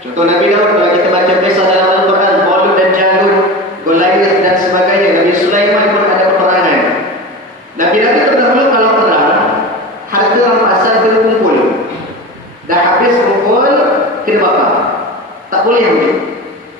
Contoh Nabi Daud, kalau kita baca kisah dalam Al-Quran, Talut dan Jalut, Goliath dan sebagainya. Nabi Sulaiman pun ada peperangan. Nabi-nabi terdahulu kalau perang, harta rampasan kena kumpul. Dah habis kumpul, kena bakar. Tak boleh ambil.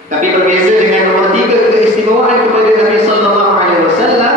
Tapi berbeza dengan nomor 3, keistimewaan kepada Nabi SAW,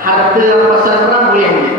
harta rampasan perang boleh ambil.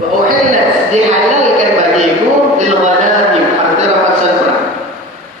Wa uhillat, dihalalkan bagiku lil ghanaim, harta rampasan perang.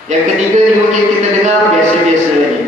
Yang ketiga ni mungkin kita dengar biasa-biasa lagi.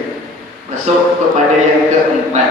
Masuk kepada yang keempat.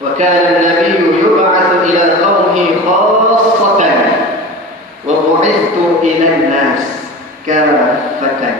Wa kana an-nabiyyu yub'atsu ila qaumihi khassatan wa bu'ithtu ila an-nas kaffatan.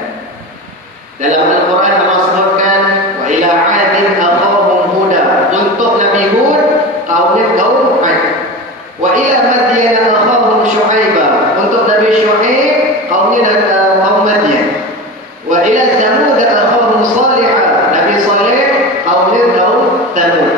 Dalam Al-Quran Allah sebutkan, wa ila 'adin aqahum huda, untuk kaum Madian. Wa ila Thamud akhahum Salihah. Nabi Saleh kaumnya kaum Thamud.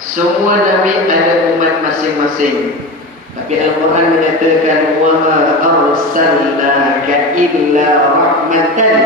Semua nabi ada umat masing-masing. Tapi Al-Quran menyatakan wa ma arsalnaka illa rahmatan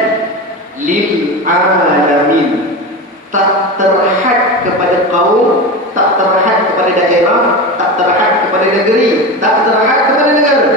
lil alamin. Tak terhad kepada kaum, tak terhad kepada daerah, tak terhad kepada negeri, tak terhad kepada negara.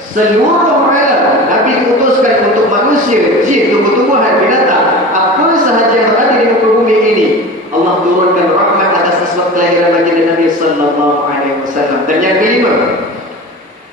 Seluruh alam Nabi diutuskan untuk manusia, jin, tumbuh-tumbuhan, binatang, apa sahaja yang berada di muka bumi ini, Allah turunkan rahmat atas sebab kelahiran baginda Nabi sallallahu alaihi wasallam. Dan yang kelima,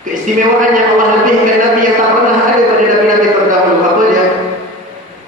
keistimewaan yang Allah lebihkan Nabi yang tak pernah ada pada nabi-nabi terdahulu, apa dia?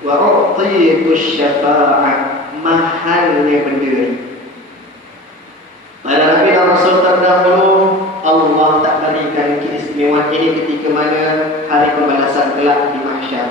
Wa u'titu syafa'ah, mahalnya benda. Pada Nabi dan Rasul terdahulu, Allah tak berikan keistimewaan ini ketika mana hari pembalasan kelak di mahsyar.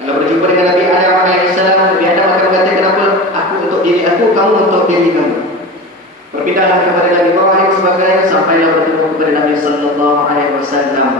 Kalau berjumpa dengan Nabi Adam alaihissalam, Nabi Adam akan berkata, kenapa? Aku untuk diri aku, kamu untuk diri kamu. Berpindahlah kepada Nabi Ibrahim sebagainya, sampailah bertemu kepada Nabi sallallahu alaihi wasallam.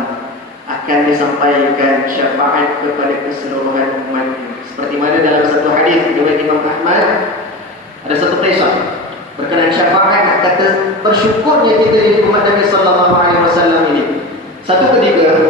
Akan disampaikan syafaat kepada keseluruhan umatnya. Seperti mana dalam satu hadis riwayat Imam Ahmad, ada satu kisah berkenaan syafaat, kata bersyukurnya kita di umat Nabi sallallahu alaihi wasallam ini. Satu ketika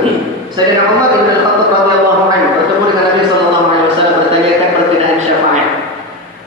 Sayyidina Umar bin Al-Khattab radhiyallahu anhu bertemu dengan Nabi sallallahu alaihi wasallam bertanyakan berkenaan syafaat.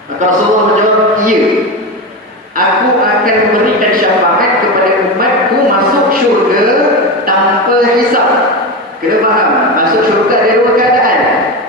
Maka Rasulullah menjawab, "Ya, aku akan memberikan syafaat kepada umatku masuk syurga tanpa hisab." Kena faham, masuk syurga ada dua keadaan.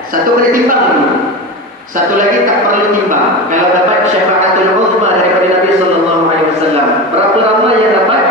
Satu boleh timbang dulu, satu lagi tak perlu timbang. Kalau dapat syafaatul uzma daripada Nabi sallallahu alaihi wasallam, berapa ramai yang dapat?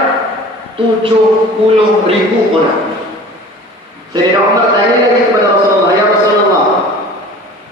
70,000 orang. Sayyidina Umar tanya lagi kepada Rasulullah, "Ya Rasulullah,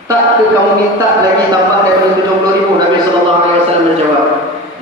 tak ke kamu minta lagi tambah daripada 70,000?" Nabi sallallahu alaihi wasallam menjawab,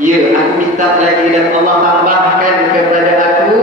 "Ya, aku minta lagi dan Allah tambahkan kepada aku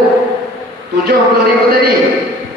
70,000 tadi.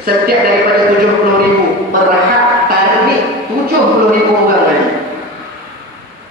Setiap daripada 70,000 berhak tarik 70,000 orang lagi."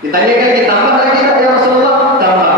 Ditanyakan lagi, tambah lagi tak ya Rasulullah? Tambah.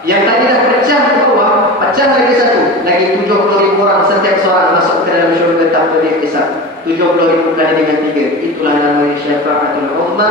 Yang tadi dah pecah ke bawah, pecah lagi satu, lagi 70,000 orang, setiap seorang masuk ke dalam syurga tanpa dihisab. 70,000 kali dengan 3. Itulah namanya syafaatul uzma.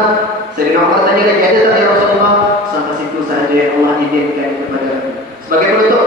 Sayyidina Umar tanya lagi, ada tak ya Rasulullah? Sampai situ sahaja yang Allah izinkan kepada aku. Sebagai penutup,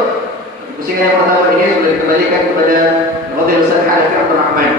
pusingan yang pertama ini sudah dikembalikan kepada Radhiyallahu Anhu Abdul Rahman.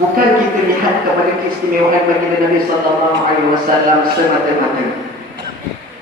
Bukan kita lihat kepada keistimewaan baginda Nabi sallallahu alaihi wasallam semata-mata.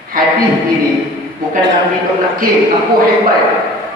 Hadis ini bukan Nabi nak klaim aku hebat.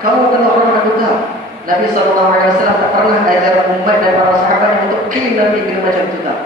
Kamu kena orang nak tahu. Nabi sallallahu alaihi wasallam tak pernah ajar umat dan para sahabat untuk klaim Nabi kena macam tu tak.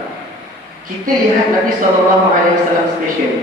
Kita lihat Nabi sallallahu alaihi wasallam special.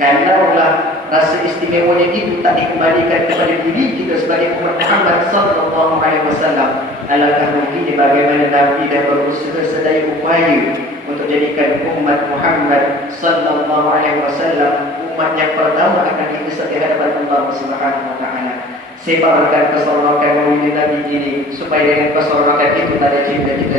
Kalaulah rasa istimewanya itu tak dikembalikan kepada diri kita sebagai umat Muhammad sallallahu alaihi wasallam, alangkah mungkin bagaimana Nabi dah berusaha sedaya upaya untuk jadikan umat Muhammad sallallahu alaihi wasallam umat yang pertama akan dihisab di hadapan Allah Subhanahu wa taala. Sebarkan keseronokan maulid Nabi ini supaya dengan keseronokan itu tanda cinta kita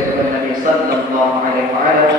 kepada Nabi sallallahu alaihi wasallam.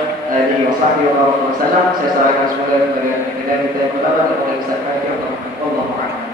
Saya serahkan semula kepada kita yang pertama dan kepada Ustaz Fatih Allahu a'lam.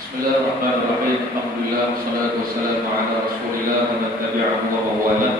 Bismillahirrahmanirrahim. Alhamdulillah wassalatu wassalamu ala Rasulillah wa man tabi'ahu wa wala.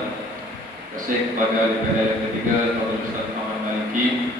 Kasih kepada daripada yang ketiga kepada Ustaz Muhammad Maliki.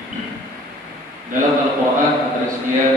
Dalam Al-Quran ada sekian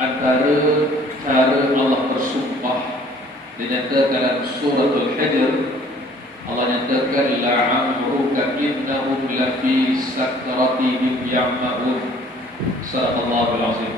antara cara Allah bersumpah dinyatakan dalam suratul Hijr. Allah nyatakan la'amruka innahum lafi sakratihim ya'mahun. Sadaqallahul azim.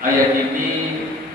Ayat ini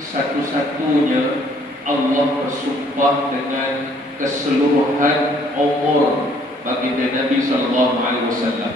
satu-satunya Allah bersumpah dengan keseluruhan umur baginda Nabi sallallahu alaihi wasallam.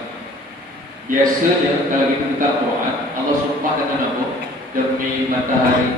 Biasanya kalau kita buka Quran, Allah sumpah dengan apa? Demi matahari,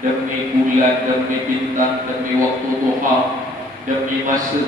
demi bulan, demi bintang, demi waktu duha, demi masa,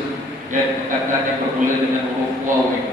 dan perkataan yang bermula dengan huruf waw itu.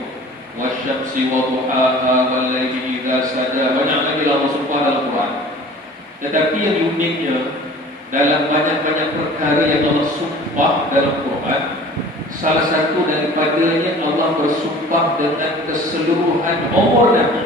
Wasyamsi wa duhaha wal laili idza saja. Banyak lagi Allah sumpah dalam Quran. Tetapi yang uniknya dalam banyak-banyak perkara yang Allah sumpah dalam Quran, salah satu daripadanya Allah bersumpah dengan keseluruhan umur Nabi.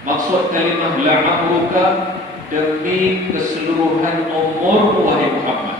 Maksud kalimah la'amruka demi keseluruhan umur wahai Muhammad.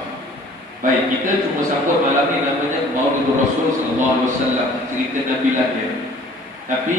Baik, kita cuma sambut malam ni namanya Maulidur Rasul sallallahu alaihi wasallam, cerita Nabi lahir. Tapi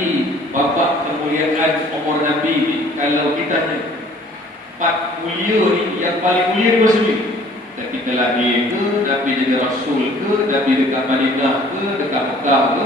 bapa kemuliaan umur Nabi ni, kalau kita tanya empat mulia ni, yang paling mulia ni mesti ketika lahir ke, Nabi jadi Rasul ke, Nabi dekat Madinah ke, dekat Mekah ke,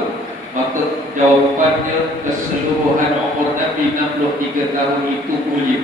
maka jawapannya keseluruhan umur Nabi 63 tahun itu mulia.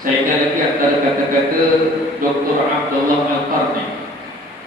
Saya ingat lagi antara kata-kata Dr. Abdullah Al-Qarni,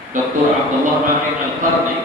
Dr. Abdullah Amin Al-Qarni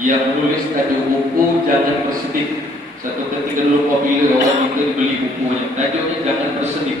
yang menulis tajuk buku Jangan Bersedih. Satu ketika dulu popular orang kita beli bukunya, tajuknya Jangan Bersedih.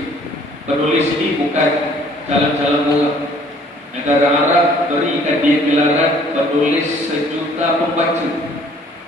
Penulis ini bukan calon-calon orang negara Arab, berikan dia gelaran penulis sejuta pembaca.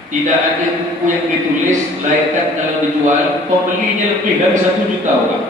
Tidak ada buku yang ditulis melainkan kalau dijual pembelinya lebih dari 1 juta orang.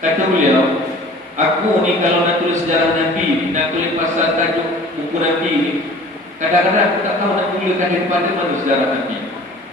Kata beliau, aku ni kalau nak tulis sejarah Nabi, nak tulis pasal tajuk buku Nabi ni, kadang-kadang aku tak tahu nak mulakan daripada mana sejarah Nabi.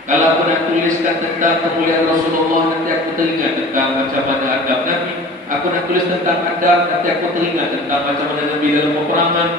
Kalau aku nak tuliskan tentang kemuliaan Rasulullah, nanti aku teringat tentang macam mana adab Nabi. Aku nak tulis tentang adab, nanti aku teringat tentang macam mana Nabi dalam peperangan.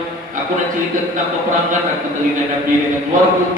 Aku nak cerita tentang peperangan, aku teringat Nabi dengan keluarga.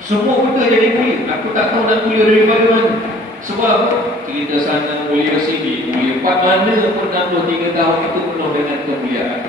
Semua benda jadi mulia. Aku tak tahu nak mulia daripada mana. Sebab cerita sana, mulia sini, mulia part mana pun 63 tahun itu penuh dengan kemuliaan.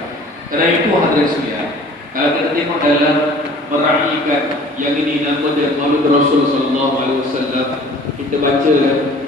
Kerana itu hadirin sekalian, kalau kita tengok dalam meraihkan yang ini nama dia Maulid Rasul sallallahu alaihi wasallam, kita baca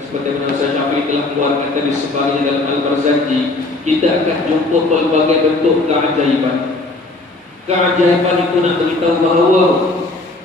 seperti mana Ustaz Syafi'i telah keluarkan tadi sebagian dalam Al-Barzanji, kita akan jumpa pelbagai bentuk keajaiban. Keajaiban itu nak beritahu bahawa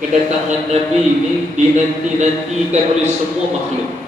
kedatangan Nabi ini dinanti-nantikan oleh semua makhluk.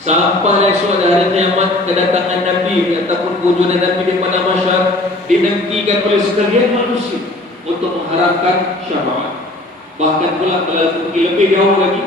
Sampai esok hari kiamat, kedatangan Nabi ataupun wujudan Nabi di padang mahsyar dinantikan oleh sekalian manusia untuk mengharapkan syafaat. Bahkan pula pergi lebih jauh lagi,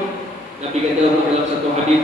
Nabi kata dalam satu hadis,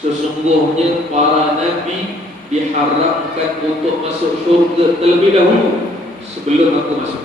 sesungguhnya para nabi diharapkan untuk masuk syurga terlebih dahulu sebelum aku masuk.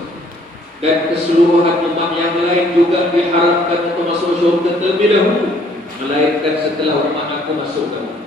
Dan keseluruhan umat yang lain juga diharapkan untuk masuk syurga terlebih dahulu, melainkan setelah umat aku masuk dahulu.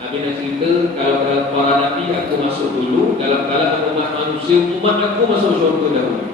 Nabi nak cerita, kalau dalam para nabi aku masuk dulu, dalam kalangan umat manusia, umat aku masuk syurga dahulu.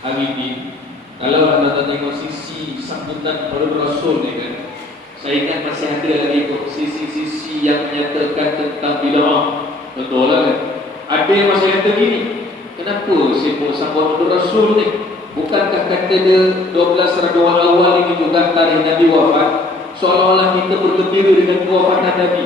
Hari ini, kalau anda tengok sisi sambutan Maulid Rasul ni kan, saya ingat masih ada lagi sisi-sisi yang menyatakan tentang bid'ah. Betul lah kan? Ada yang masih kata gini, kenapa sibuk sambut Maulid Rasul ni? Bukankah kata dia 12 Rabiul Awal ini juga tarikh Nabi wafat? Seolah-olah kita bergembira dengan kewafatan Nabi.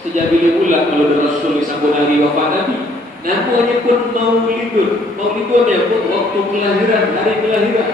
Sejak bila pula Maulid Rasul disambut hari wafat Nabi? Namanya pun Maulidun pun waktu kelahiran, hari kelahiran.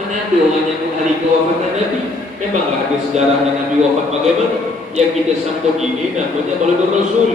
Mana ada orang yang hari kewafatan Nabi? Memanglah ada sejarahnya Nabi wafat bagaimana? Yang kita sambut ini namanya Maulid Rasul.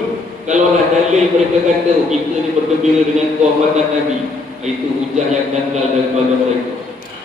Kalaulah dalil mereka kata kita ni bergembira dengan kewafatan Nabi, itu hujah yang dangkal daripada mereka.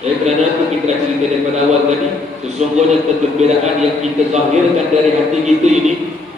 Kerana apa kita dah cerita daripada awal tadi, sesungguhnya kegembiraan yang kita zahirkan dari hati kita ini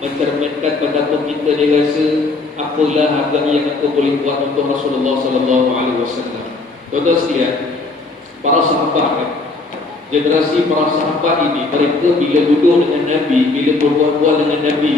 mencerminkan betapa kita dirasa apalah harga yang aku boleh buat untuk Rasulullah sallallahu alaihi wasallam. Tuan-tuan sekalian, para sahabat, generasi para sahabat ini, mereka bila duduk dengan Nabi, bila berbual-bual dengan Nabi,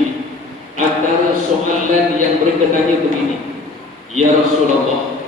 antara soalan yang mereka tanya begini, ya Rasulullah,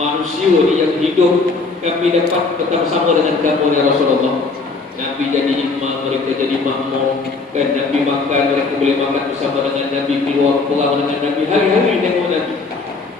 manusia ni yang hidup kami dapat bersama dengan kamu ya Rasulullah. Nabi jadi imam, mereka jadi makmum, dan Nabi makan, mereka boleh makan bersama dengan Nabi, keluar perang dengan Nabi, hari-hari tengok Nabi.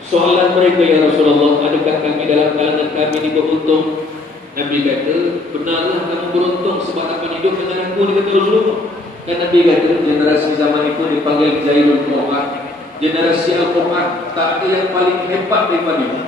Soalan mereka ya Rasulullah, adakah kami dalam kalangan kami ini beruntung? Nabi kata, benarlah kamu beruntung sebab akan hidup dengan aku, dia kata Rasulullah. Dan Nabi kata, generasi zaman itu dipanggil Zairul Quran, generasi Al-Quran, tak ada yang paling hebat daripada ini.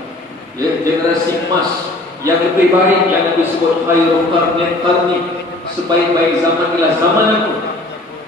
Ya, generasi emas yang lebih baik, yang Nabi sebut khairul qarni, sebaik-baik zaman ialah zaman aku.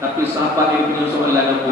Tapi sahabat ini punya soalan apa?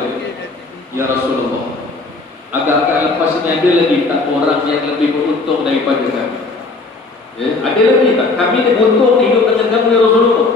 Ya Rasulullah, agak-agak lepas ini ada lagi tak orang yang lebih beruntung daripada kami? Ya, ada lagi tak? Kami ni beruntung hidup dengan kamu ya Rasulullah.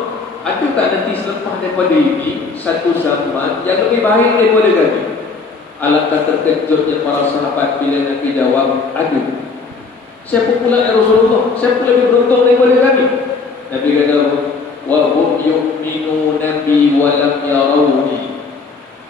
Ada tak nanti selepas daripada ini satu zaman yang lebih baik daripada kami? Alangkah terkejutnya para sahabat bila Nabi jawab, ada. Siapa pula ya Rasulullah? Siapa lebih beruntung daripada kami? Nabi kata, wa hum yu'minuna bi wa lam yarawni.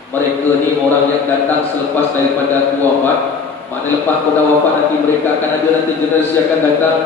Mereka ni orang yang datang selepas daripada aku wafat, Maknanya lepas pada wafat nanti mereka akan ada nanti generasi akan datang,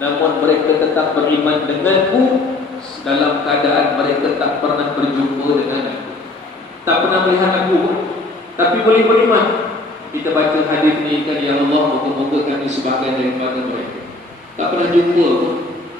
namun mereka tetap beriman denganku dalam keadaan mereka tak pernah berjumpa dengan aku, tak pernah melihat aku, tapi boleh beriman. Kita baca hadis ni kan, ya Allah, moga-moga kami sebahagian daripada mereka. Tak pernah jumpa pun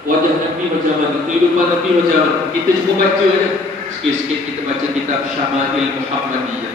wajah Nabi macam mana, kehidupan Nabi macam mana. Kita cuma baca je. Sikit-sikit kita baca kitab Syama'il Muhammadiyah.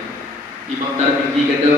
Imam Tirmidzi kata,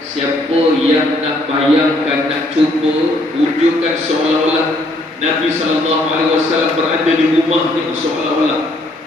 siapa yang nak bayangkan, nak cuba wujudkan seolah-olah Nabi SAW berada di rumahnya seolah-olah,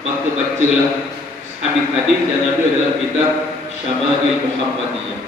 maka bacalah hadis-hadis yang ada dalam kitab Syama'il Muhammadiyah.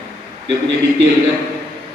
Dia punya detail kan,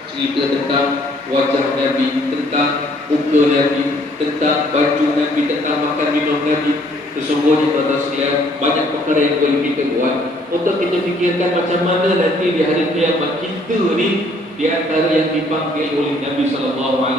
cerita tentang wajah Nabi, tentang muka Nabi, tentang baju Nabi, tentang makan minum Nabi. Sesungguhnya tuan-tuan sekalian, banyak perkara yang boleh kita buat untuk kita fikirkan macam mana nanti di hari kiamat kita ni di antara yang dipanggil oleh Nabi SAW.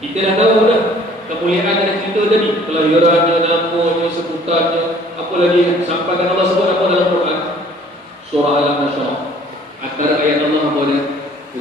Kita dah tahu dah kemuliaan dan cerita tadi, kelahirannya, namanya, sebutannya, apa lagi sampaikan Allah sebut apa dalam Quran? Surah Al-Nashrah. Antara ayat Allah apa dia?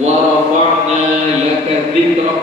Wa rafa'na laka dzikrak,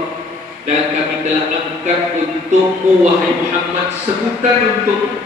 dan kami telah angkat untukmu wahai Muhammad sebutan untukmu.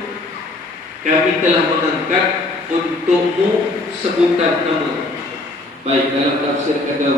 Kami telah mengangkat untukmu sebutan nama. Baik, dalam tafsir kata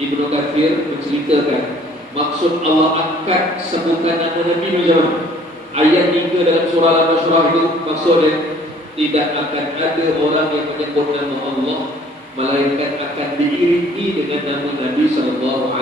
Ibnu Katsir menceritakan maksud Allah angkat sebutan nama Nabi macam mana. Ayat 3 dalam surah Al-Nashrah itu maksudnya tidak akan ada orang yang menyebut nama Allah melainkan akan diiringi dengan nama Nabi SAW.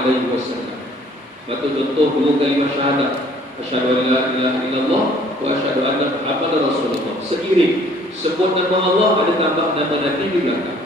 Batu contoh dulu kalimah syahadat, asyhadu an la ilaha illallah wa asyhadu anna Muhammadar Rasulullah. Seiring sebut nama Allah ada tambah nama Nabi di belakang.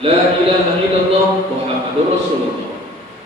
La ilaha illallah Muhammadur Rasulullah.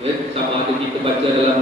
Ya, sama ada kita baca dalam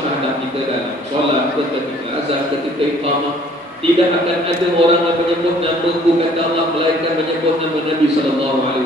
syahadat kita dalam solat, ketika azan, ketika iqamah, tidak akan ada orang yang menyebut nama kata Allah melainkan menyebut nama Nabi SAW.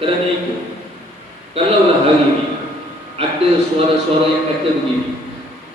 Kerana itu, kalaulah hari ini ada suara-suara yang kata begini,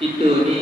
kita ni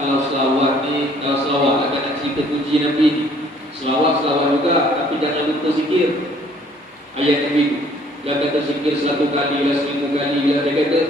kalau selawat lah kan, nak cerita puji Nabi ni, selawat juga, tapi jangan lupa zikir. Ayat Nabi itu dia kata zikir 100 kali lah, 1000 kali lah. Dia kata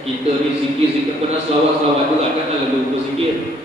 kita ni zikir pernah selawat juga, jangan lupa zikir.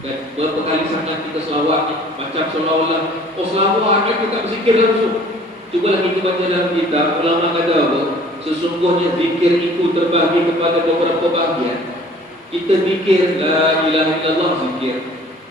Dan berapa kali sangat kita selawat ni, macam seolah-olah selawat kita tak berzikir langsung. Cubalah kita baca dalam kitab, ulama kata apa? Sesungguhnya zikir itu terbahagi kepada beberapa bahagian. Kita zikir la ilaha illallah, zikir.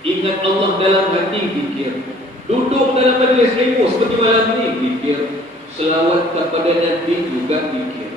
Ingat Allah dalam hati, zikir. Duduk dalam majlis ilmu seperti malam ni, zikir. Selawat kepada Nabi juga zikir.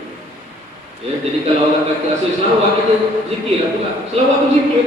Ya, jadi kalau orang kata asal selawat kita zikir lah pula. Selawat itu zikir.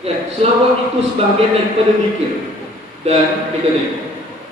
Ya, selawat itu sebahagian daripada zikir. Dan kita tengok,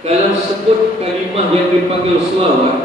kalau sebut kalimah yang dipanggil selawat,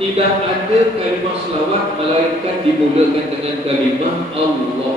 tidak ada kalimah selawat melainkan dimulakan dengan kalimah Allah.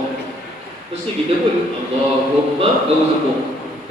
Mesti kita pun Allahumma baru sebut.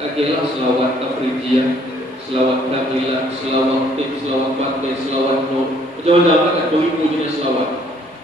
Tak kira selawat tafrijiyah, selawat kamilah, selawat tib, selawat fatih, selawat nur, macam-macam kan, beribu jenis selawat.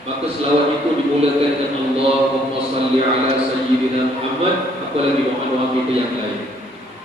Maka selawat itu dimulakan dengan Allahumma salli ala sayyidina Muhammad, apa lagi doa-doa kita yang lain.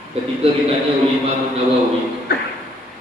Ketika ditanya oleh Imam Nawawi,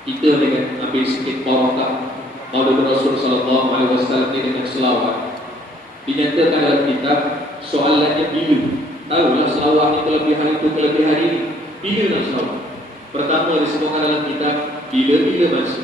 kita dengan ambil sikit barakah Maulid Rasul sallallahu alaihi wasallam dengan selawat. Dinyatakan dalam kitab, soalannya bila. Tahulah selawat ni kelebihan itu, kelebihan ini. Bila nak selawat? Pertama disebutkan dalam kitab, bila-bila masa.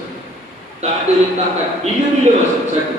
Tak ada lentakan, bila-bila masa. Satu.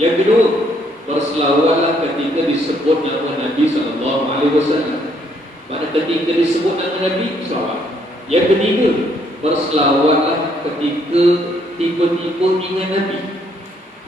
Yang kedua, berselawatlah ketika disebut nama Nabi sallallahu alaihi wasallam. Pada ketika disebut nama Nabi, selawat. Yang ketiga, berselawatlah ketika tiba-tiba ingat Nabi.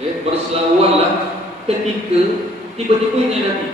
Ya, berselawatlah ketika tiba-tiba ingat Nabi.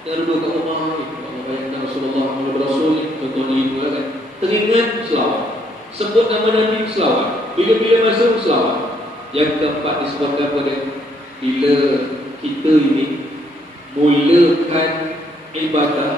Yang duduk kat rumah, Allah bayangkan Rasulullah, Muhammad Rasul, contohnya itu kan. Teringat, selawat. Sebut nama Nabi, selawat. Bila-bila masuk, selawat. Yang keempat disebutkan pada bila kita ini mulakan ibadah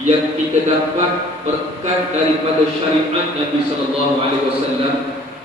yang kita dapat berkat daripada syariat Nabi SAW,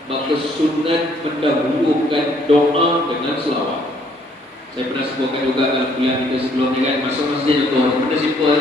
maka sunat mendahulukan doa dengan selawat. Saya pernah sebutkan juga dalam kuliah kita sebelum ni kan, masuk masjid tu benda simple,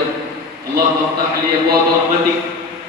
Allahumma ftah li abwaab rahmatik.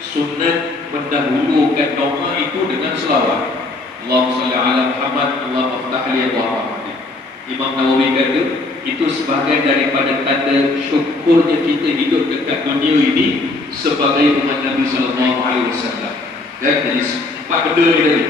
Sunat mendahulukan doa itu dengan selawat. Allahumma salli ala Muhammad, Allahumma ftah li abwaab rahmatik. Imam Nawawi kata itu sebahagian daripada tanda syukurnya kita hidup dekat dunia ini sebagai umat Nabi sallallahu alaihi wasallam. Dan jadi 4 benda ni tadi.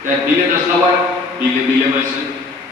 Dan bila nak selawat, bila masa,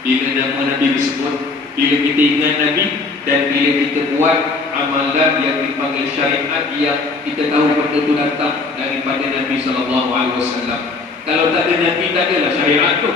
bila nama Nabi disebut, bila kita ingat Nabi, dan bila kita buat amalan yang dipanggil syariat yang kita tahu benda itu datang daripada Nabi sallallahu alaihi wasallam. Kalau tak ada Nabi, tak adalah syariat tu.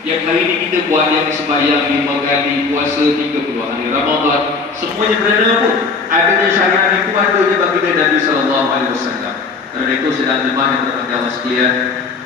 Yang hari ini kita buat, yang sembahyang 5 kali, puasa 30 hari Ramadan, semuanya kerana apa? Adanya syariat itu ada je baginda Nabi sallallahu alaihi wasallam. Kerana itu sedang jemaah yang berbahagia Allah sekalian,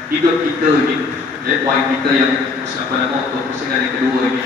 hidup kita ini, poin kita yang untuk pusingan yang kedua ini,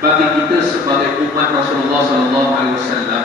bagi kita sebagai umat Rasulullah sallallahu alaihi wasallam,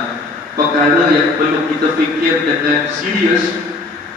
perkara yang perlu kita fikir dengan serius,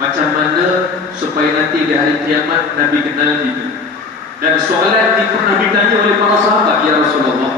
macam mana supaya nanti di hari kiamat Nabi kenal kita. Dan soalan ini pernah ditanya oleh para sahabat, ya Rasulullah,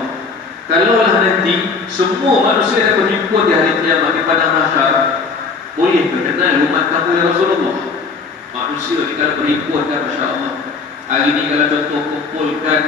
kalaulah nanti semua manusia yang berhimpun di hari kiamat di padang mahsyar, boleh kenal umat kamu ya Rasulullah? Manusia ni kalau berhimpun kan, Masya Allah. Hari ini kalau contoh kumpulkan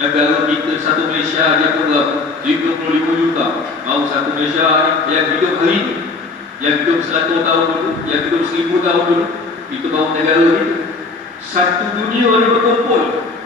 negara kita, satu Malaysia dia pun 55 juta. Mau satu Malaysia ni yang hidup hari ini, yang hidup 100 tahun dulu, yang hidup 1000 tahun dulu, itu baru negara kita. Satu dunia ni berkumpul.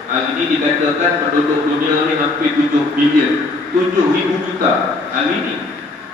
Hari ini dikatakan penduduk dunia ni hampir 7 bilion, 7,000 juta hari ini.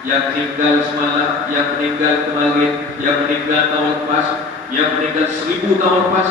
Yang meninggal semalam, yang meninggal kemarin, yang meninggal tahun lepas, yang meninggal 1000 tahun lepas.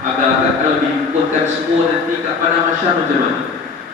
Agak-agak kalau dihimpunkan semua nanti kat padang mahsyar macam mana?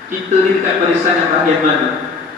Kita ni dekat barisan yang bahagian mana?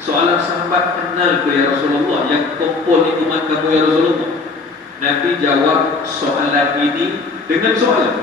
Soalan sahabat, kenal ke ya Rasulullah yang kumpul ni umat kamu ya Rasulullah? Nabi jawab soalan ini dengan soalan.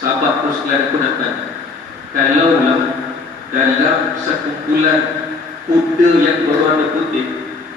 Sahabat terus sekalian aku nak tanya, kalaulah dalam sekumpulan kuda yang berwarna putih,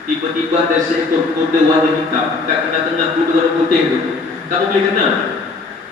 tiba-tiba ada seekor kuda warna hitam kat tengah-tengah kuda warna putih tu, kamu boleh kenal?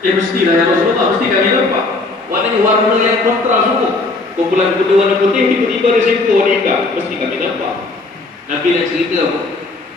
Mestilah ya Rasulullah, mesti kami nampak. Warnanya warna yang kontra semua. Kumpulan kuda warna putih, tiba-tiba ada seekor warna hitam, mesti kami nampak. Nabi nak cerita apa?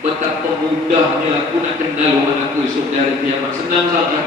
Betapa mudahnya aku nak kenal umat aku esok di hari kiamat. Senang saja.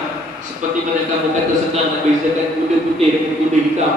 Seperti mana kamu kata senang nak bezakan kuda putih dengan kuda hitam.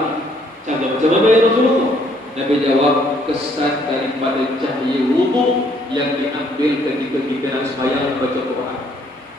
Macam mana ya Rasulullah? Nabi jawab, kesan daripada cahaya wuduk yang diambil ketika kita nak sembahyang baca Quran.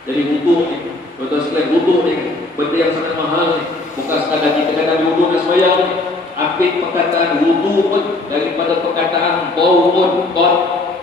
Jadi wuduk ni, betul sekali wuduk ni benda yang sangat mahal ni. Bukan sekadar kita kata wuduk nak sembahyang ni. Ambil perkataan wuduk pun daripada perkataan qawmun qad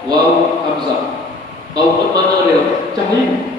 waw hamzah. Qawmun mana dia? Cahaya.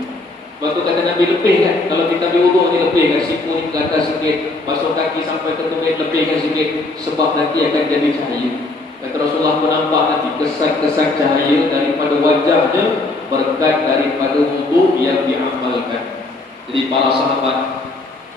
Waktu kata Nabi lebih kan, kalau kita ambil wuduk ni lebih kan, sipu ni ke atas sikit, basuh kaki sampai ke tumit lebihkan sikit, sebab nanti akan jadi cahaya. Kata Rasulullah pun nampak nanti kesan-kesan cahaya daripada wajahnya berkat daripada wuduk yang diamalkan. Jadi para sahabat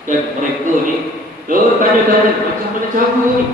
dan mereka ni bertanya-tanya macam mana cara ni.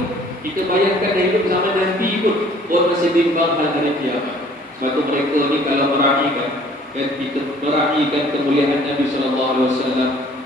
Kita bayangkan dia hidup zaman Nabi pun masih bimbang hal hari kiamat. Sebab tu mereka ni kalau meraihkan dan kita meraihkan kemuliaan Nabi SAW,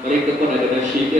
mereka pun ada nasyid,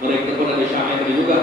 mereka pun ada syair juga.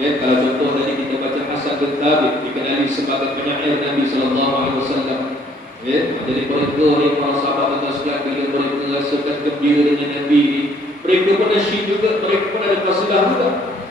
Ya, kalau contoh tadi kita baca Hasan bin Thabit dikenali sebagai penyair Nabi SAW. Ya, jadi mereka ni para sahabat Allah sekalian, bila mereka rasakan gembira dengan Nabi ni, mereka pun nasyid juga, mereka pun ada qasidah juga.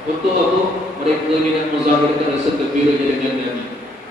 Untuk apa? Mereka ni nak menzahirkan rasa gembiranya dengan Nabi.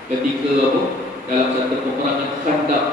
Ketika apa? Dalam satu peperangan Khandaq,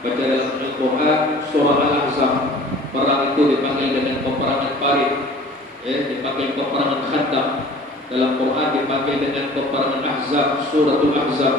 baca dalam Al-Quran surah Al-Ahzab, perang itu dipanggil dengan peperangan Parit, dipanggil peperangan Khandaq. Dalam Quran dipanggil dengan peperangan Ahzab, suratul Ahzab.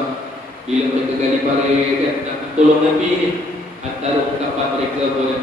Bila mereka gali parit nak tolong Nabi ni, antara ungkapan mereka boleh,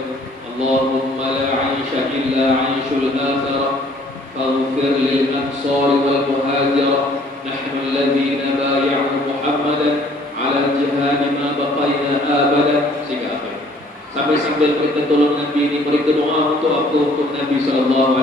Allahumma la 'aisha illa 'aishul akhirah faghfir lil ansar wal muhajirah nahnu alladhina bay'u Muhammadan 'ala al-jihad ma baqayna abada, sehingga akhir. Sambil mereka tolong Nabi ini, mereka doa untuk apa? Untuk Nabi SAW.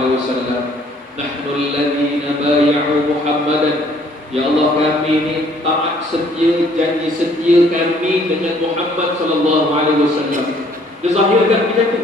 Nahnu alladhina bay'u Muhammadan, ya Allah kami ini taat setia, janji setia kami dengan Muhammad SAW. Dizahirkan macam tu.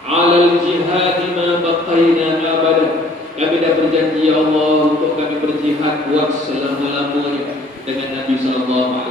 'Ala al-jihad ma baqayna abada, kami dah berjanji ya Allah untuk kami berjihad buat selama-lamanya dengan Nabi SAW.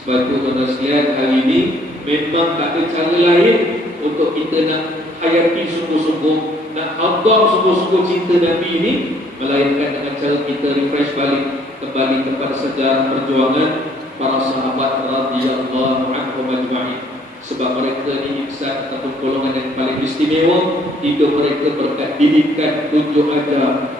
Sebab itu tuan-tuan sekalian, hari ini memang tak ada cara lain untuk kita nak hayati sungguh-sungguh, nak hadam sungguh-sungguh cinta Nabi ini, melainkan dengan cara kita refresh balik kembali kepada sejarah perjuangan para sahabat radhiyallahu anhum ajma'in. Sebab mereka ni insan ataupun golongan yang paling istimewa. Hidup mereka berkat didikan, tunjuk ajar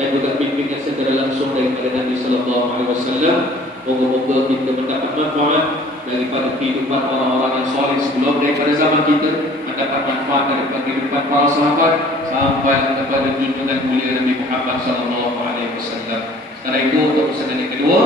dan juga bimbingan secara langsung daripada Nabi sallallahu alaihi wasallam. Moga-moga kita mendapat manfaat daripada kehidupan orang-orang yang soleh sebelum daripada zaman kita, mendapat manfaat daripada kehidupan para sahabat sampai kepada junjungan mulia Nabi Muhammad sallallahu alaihi wasallam. Sekarang itu untuk pesanan yang kedua,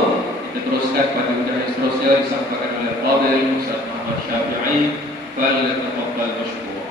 kita teruskan pada undangan yang seterusnya disampaikan oleh Fadil Ustaz Muhammad Syafi'i. Falyatafaddal mashkura.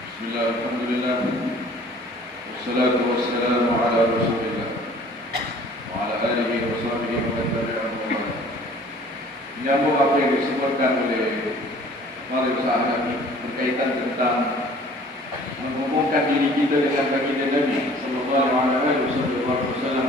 Bismillah, alhamdulillah, wassalatu wassalamu ala rasulillah wa ala alihi wa sahbihi wa man tabi'ahum bi ihsan. Menyambung apa yang disebutkan oleh Mari Sahabat berkaitan tentang menghubungkan diri kita dengan baginda Nabi sallallahu alaihi wasallam.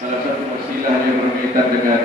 Salah satu wasilah yang berkaitan dengan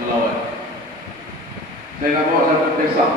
selawat. Saya nak bawa satu kisah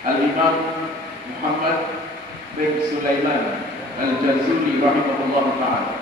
Al-Imam Muhammad bin Sulaiman Al-Jazuli rahimahullah ta'ala.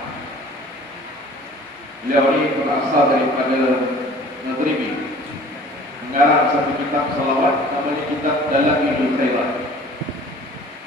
Beliau ini berasal daripada Maghribi, mengarang satu kitab salawat namanya kitab Dalailul Khairat.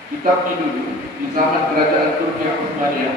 Kitab ini dulu di zaman kerajaan Turki Utsmaniyah,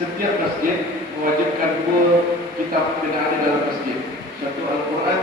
setiap masjid mewajibkan dua kitab kena ada dalam masjid. Satu Al-Quran,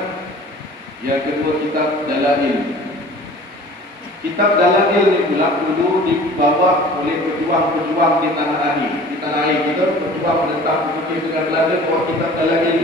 yang kedua kitab Dalail. Kitab Dalail ini pula dulu dibawa oleh pejuang-pejuang di tanah air. Di tanah air kita berjuang menentang British dengan Belanda, bawa kitab Dalail.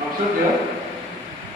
Maksudnya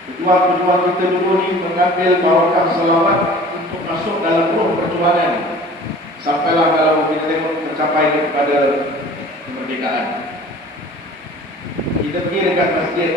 pejuang-pejuang kita dulu ni mengambil bawakan selawat untuk masuk dalam ruh perjuangan. Sampailah kalau kita tengok mencapai kepada kemerdekaan. Kita pergi dekat masjid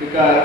dekat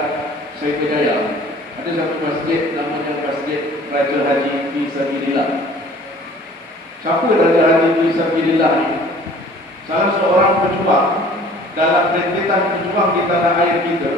Saiful Jaya. Ada satu masjid namanya Masjid Raja Haji Fisabilillah. Siapa Raja Haji Fisabilillah ni? Salah seorang pejuang dalam rentetan pejuang di tanah air kita.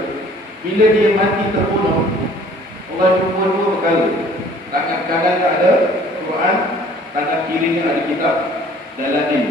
Bila dia mati terbunuh, Allah jumpa dua perkara. Tangan kanan ada Quran, tangan kirinya ada kitab Dalail.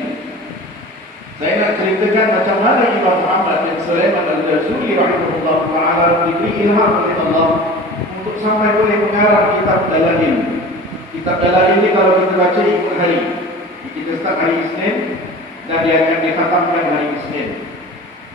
Saya nak ceritakan macam mana Imam Muhammad bin Sulaiman Al-Jazuli rahimahullah ta'ala diberi ilham oleh Allah untuk sampai boleh mengarang kitab Dalail. Kitab Dalail ini kalau kita baca ikut hari. Kita start hari Isnin dan dia akan dikhatamkan hari Isnin.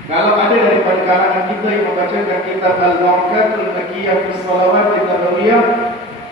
Kalau ada daripada kalangan kita yang membacakan kitab Al-Barakatul Makkiyah fi Shalawat An-Nabawiyah,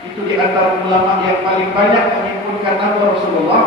itu di antara ulama yang paling banyak menyimpulkan nama Rasulullah,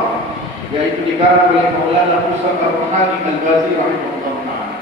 yaitu dikarang oleh Maulana Musa Ar-Ruhani Al-Bazi rahimahullah ta'ala.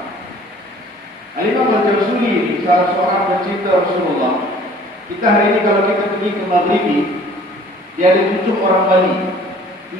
Al-Imam Al-Jazuli salah seorang pencinta Rasulullah. Kita hari ini kalau kita pergi ke Maghribi, dia ada 7 orang wali.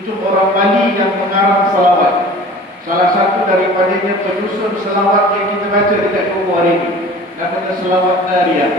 7 orang wali yang mengarang salawat. Salah satu daripadanya penyusun salawat yang kita baca dekat kubur hari ini, namanya salawat Nariyah.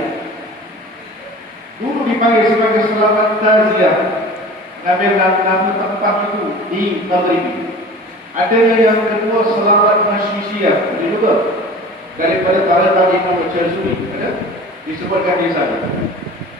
Dulu dipanggil sebagai salawat Taziyah, ngambil nama tempat itu di Maghribi. Adanya yang kedua salawat Masyishiyah, ini juga daripada para Imam Al-Jazuli, ada disebutkan di sana.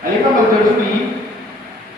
Al-Imam Al-Jazuli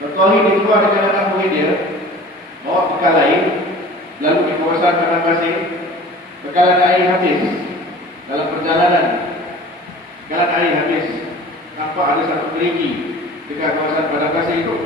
suatu hari dia keluar dengan anak murid dia, bawa bekal lain, lalu di kawasan padang pasir, bekalan air habis. Dalam perjalanan bekalan air habis, nampak ada satu perigi dekat kawasan padang pasir itu.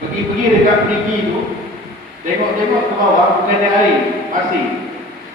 Pergi-pergi dekat perigi itu, tengok-tengok ke bawah, bukan ada air, pasir.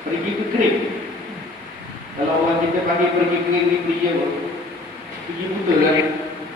Perigi itu kering. Kalau orang kita panggil pergi kering ni pergi apa? Pergi buta kan?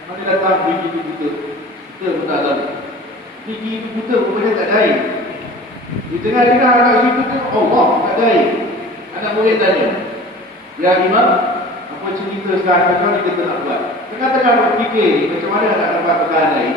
Mana datang pergi itu buta? Buta pun tak tahu. Pergi itu buta, rupanya tak ada air. Di tengah-tengah anak situ tengok, Allah, tak ada air. Anak murid tanya, ya Imam, apa cerita sekarang kita nak buat? Tengah-tengah berfikir macam mana nak dapat bekalan lain.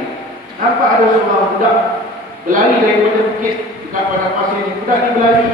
Nampak ada seorang budak berlari daripada bukit dekat padang pasir ni. Budak ni berlari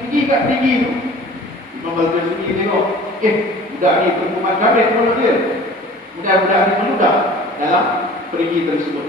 pergi kat tinggi tu. Imam Al-Jazuli tengok, budak ni perempuan kabeh menurut dia. Budak-budak ni meludah dalam perigi tersebut.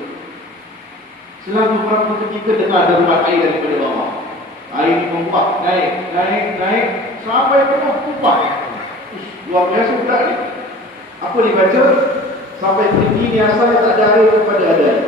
Selama beberapa ketika dengar ada ruat air daripada bawah. Air ni membuat naik sampai penuh kupas. Luar biasa budak ni. Apa dia baca? Sampai perigi ni asalnya tak ada air kepada ada air.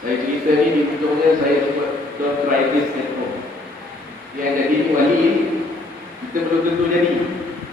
Saya cerita ni di ujungnya saya sebut don't try this at home. Yang jadi wali kita belum tentu jadi.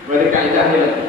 Pada kaedahnya lagi.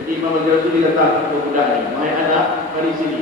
Jadi Imam Al-Ghazali datang ke budak ni, "Wahai anak, mari sini.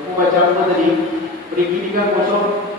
Kamu baca apa tadi? Perigi ni kan kosong.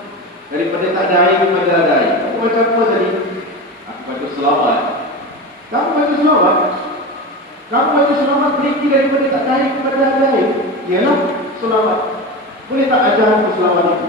Daripada tak ada air kepada ada air. Kamu baca apa tadi?" "Aku baca selawat." "Kamu baca selawat? Kamu baca selawat perigi daripada tak ada air kepada ada air?" "Iyalah, selawat." "Boleh tak ajar aku selawat itu?"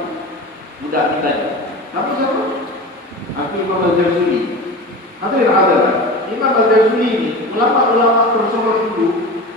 Budak ni tanya. "Kamu siapa?" "Aku Imam Al-Ghazali." Hadirin hadirat, Imam Al-Ghazali ni ulama-ulama tersohor dulu,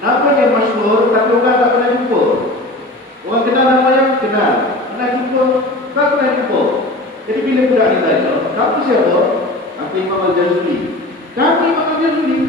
namanya masyhur tapi orang tak pernah jumpa. Orang kenal namanya, kenal. Pernah jumpa, tak pernah jumpa. Jadi bila budak ni tanya, "Kamu siapa?" "Aku Imam Al-Ghazali." "Kamu Imam Al-Ghazali?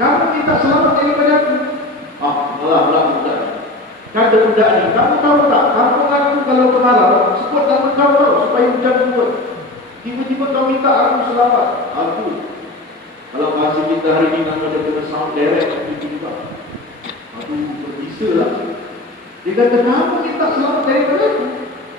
Kamu minta selamat daripada aku?" Allah budak. Kata budak ni, "Kamu tahu tak? Kamu mengaku kalau kemarau, sebut nama kau tahu supaya hujan turun. Tiba-tiba kau minta aku selamat." "Aku." Kalau bahasa kita hari ini nama dia kena sound direct tiba-tiba. Aduh, berbisa lah. Dia kata, "Kamu minta selamat daripada aku?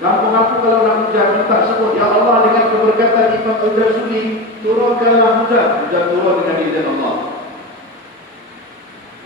Kamu mengaku kalau nak hujan, minta sebut, ya Allah dengan keberkatan Imam Al-Ghazali, turunkanlah hujan." Hujan turun dengan izin Allah.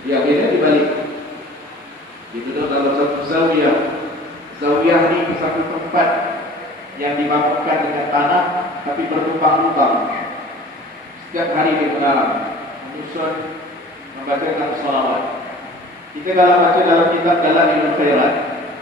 Dia akhirnya dibalik. Dia duduk dalam satu zawiyah. Zawiyah ni satu tempat yang dibangunkan dengan tanah tapi berlubang-lubang. Setiap hari dia mengarang, menyusun, membacakan salawat. Kita kalau baca dalam kitab Dalailul Khairat,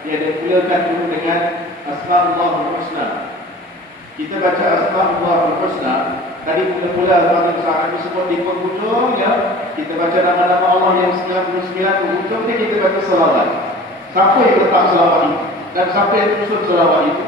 dia dimulakan dulu dengan Asma'ullahul Husna. Kita baca Asma'ullahul Husna, tadi mula-mula Nabi SAW disebut di penghujungnya, kita baca nama-nama Allah yang 99, penghujungnya kita baca salawat. Siapa yang letak salawat itu? Dan siapa yang menyusun salawat itu?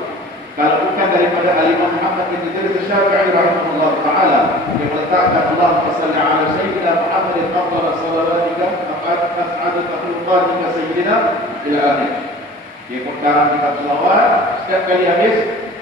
Kalau bukan daripada Al-Imam Muhammad bin Idris Asy-Syafi'i rahimahullah ta'ala, yang meletakkan Allahumma salli ala sayyidina Muhammadin afdal salawatika as'adu takhluqatika sayyidina ila akhir. Dia mengarang kitab selawat, setiap kali habis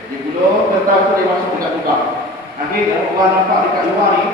dia gulung kertas tu dia masuk dekat lubang. Akhirnya orang nampak dekat luar ni,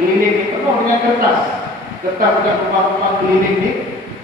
keliling ni penuh dengan kertas dekat lubang-lubang keliling ni,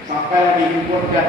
sampai dihimpunkan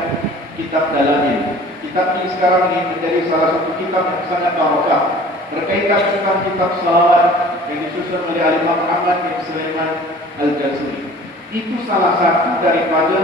kitab Dalail. Kitab ini sekarang ini menjadi salah satu kitab yang sangat barakah berkaitan tentang kitab salawat yang disusun oleh Al-Imam Muhammad bin Sulaiman Al-Ghazali. Itu salah satu daripada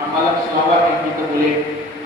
amalan salawat yang kita boleh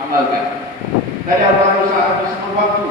amalkan. Dari awal saat semua waktu.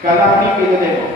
Sekarang ni kita tengok,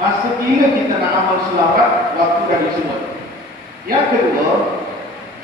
masa bila kita nak amal salawat, waktu dah disebut. Yang kedua,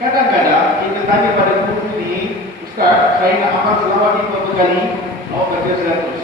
kadang-kadang kita tanya pada guru ni, "Ustaz, saya nak amal selawat ni berapa kali?" Awak baca 100.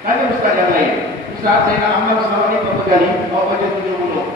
Tanya ustaz yang lain, "Ustaz, saya nak amal selawat ni berapa kali?" Awak baca 70.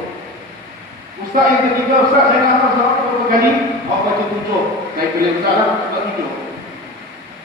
Ustaz yang ketiga, "Ustaz, saya nak amal selawat ni berapa kali?" Awak baca 7. Saya pilih ustaz lah, sebab 7.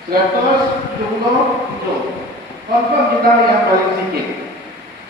177. Confirm kita yang paling sikit.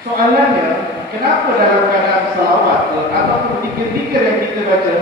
Soalannya, kenapa dalam keadaan selawat ataupun zikir-zikir yang kita baca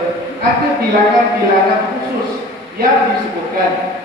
ada bilangan-bilangan khusus yang disebutkan?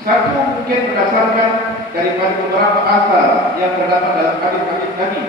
Satu mungkin berdasarkan daripada beberapa asal yang terdapat dalam hadis-hadis Nabi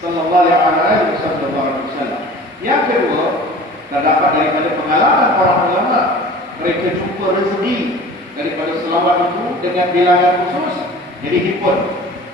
sallallahu alaihi wasallam. Yang kedua, terdapat daripada pengalaman para ulama, mereka jumpa rezeki daripada selawat itu dengan bilangan khusus. Jadi himpun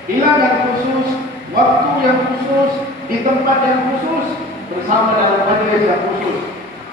bilangan khusus, waktu yang khusus, di tempat yang khusus, bersama dalam majlis yang khusus.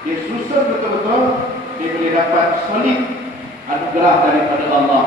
Dia susun betul-betul, dia boleh dapat solid anugerah daripada Allah.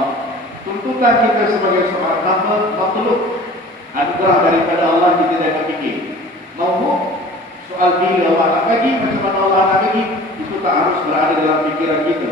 Tuntutan kita sebagai seorang hamba makhluk, anugerah daripada Allah kita jangan fikir. Mau soal bila Allah nak bagi, macam mana Allah nak bagi, itu tak harus berada dalam fikiran kita.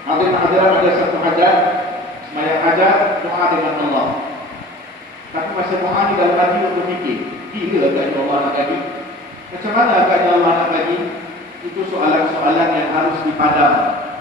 Hadirin ada satu hajat, sembahyang hajat, doa dengan Allah. Tapi masa doa ni dalam hati untuk fikir, bila agaknya Allah nak bagi, macam mana agaknya Allah nak bagi. Itu soalan-soalan yang harus dipadam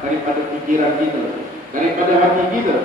daripada fikiran kita, daripada hati kita.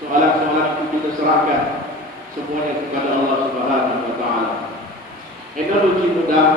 Soalan-soalan itu kita serahkan semuanya kepada Allah Subhanahu wa taala. Analogi mudah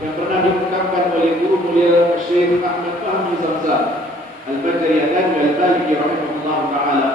yang pernah diungkapkan oleh guru mulia Syekh Ahmad Fahmi Zamzam Al-Badri Al-Maliki rahimahullah taala,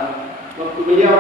waktu beliau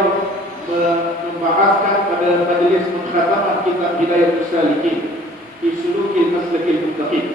membahaskan pada majlis mukhatamah kitab Hidayatus Salikin fi Sulukil Maslakil Muttaqin.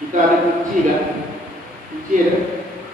Kita ada kunci kan? Kunci ada?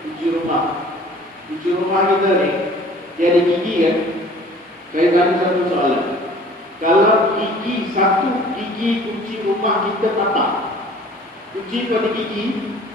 Kunci rumah. Kunci rumah kita ni, dia ada gigi kan? Saya tanya satu soalan. Kalau gigi, satu gigi kunci rumah kita patah, Kunci itu ada gigi.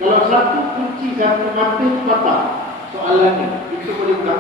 Kalau satu kunci satu mata itu patah, soalannya itu boleh buka?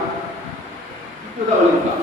Itu tak boleh buka.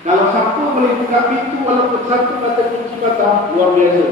Kalau satu boleh buka pintu walaupun satu mata kunci patah, luar biasa.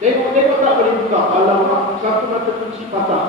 Tengok-tengok tak boleh buka. Kalau satu mata kunci patah,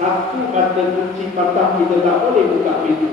satu mata kunci patah kita tak boleh buka pintu.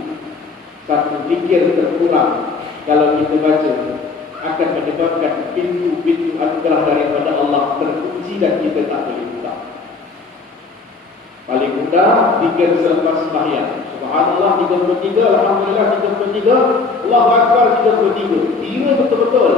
Satu fikir terkurang kalau kita baca akan menyebabkan pintu-pintu anugerah daripada Allah terkunci dan kita tak boleh buka. Paling mudah fikir selepas sembahyang. Subhanallah 33, Alhamdulillah 33, Allahu Akbar 33. Kira betul-betul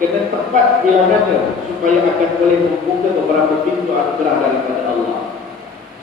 kena tepat bilangannya supaya akan boleh membuka beberapa pintu anugerah daripada Allah.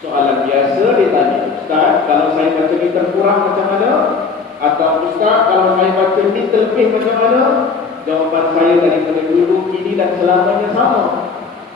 Soalan biasa dia tanya, Ustaz, kalau saya baca ni terkurang macam mana? Atau Ustaz, kalau saya baca ni terlebih macam mana? Jawapan saya daripada dulu, kini dan selamanya sama.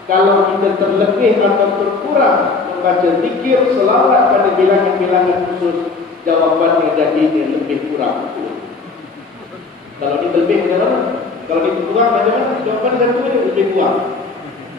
Kalau kita terlebih atau terkurang membaca zikir, selawat pada bilangan-bilangan khusus, jawapannya jadinya lebih kurang. Kalau ini lebih macam mana? Kalau itu kurang macam mana? Jawapan satu ini lebih kurang.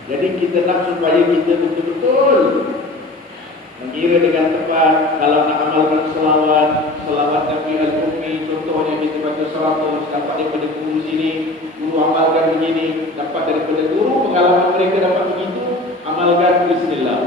Jadi kita nak supaya kita betul-betul mengira dengan tepat. Kalau nak amalkan selawat Nabi Al-Ummi, contohnya kita baca 100, dapat daripada guru sini, guru amalkan begini, dapat daripada guru, pengalaman mereka dapat begitu, amalkan bismillah.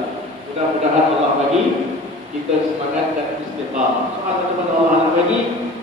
Mudah-mudahan Allah bagi kita semangat dan istiqamah. Soal kepada Allah nak bagi,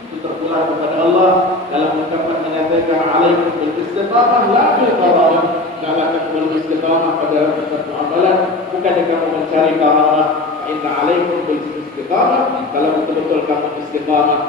itu terpulang kepada Allah dalam ucapan menyatakan alaikum bil istiqamah la bil karamah. Janganlah kamu istiqamah pada satu amalan, bukan kamu mencari karamah. Inna alaikum bil istiqamah. Kalau betul-betul kamu istiqamah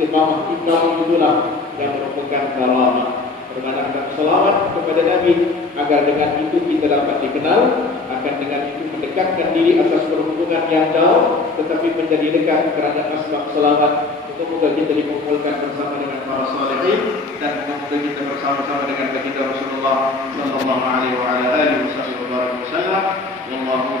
kamu itulah yang merupakan karamah. Berbanyakkan selawat kepada Nabi agar dengan itu kita dapat dikenal, akan dengan itu mendekatkan diri atas perhubungan yang jauh tetapi menjadi dekat kerana asbab selawat. Semoga kita dikumpulkan bersama dengan para salihin dan semoga kita bersama-sama dengan baginda Rasulullah sallallahu alaihi wa ala alihi wasallam. Wallahu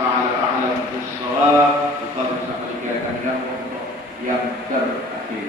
ta'ala a'lam bis-shawab. Kita sampai dikirakan yang terakhir.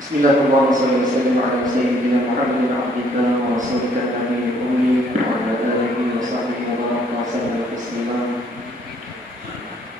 Bismillahirrahmanirrahim. Ala sayyidina Muhammad abdika wa rasulika nabiyil ummi wa ala alihi wa sahbihi wa sallam taslima.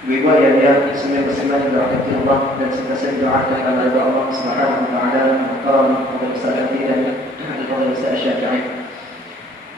Ibu yang semuanya bersama dirahmati Allah dan senantiasa doakan kepada Allah Subhanahu wa taala pada Ustaz Afi dan kepada Ustaz Syafi'i.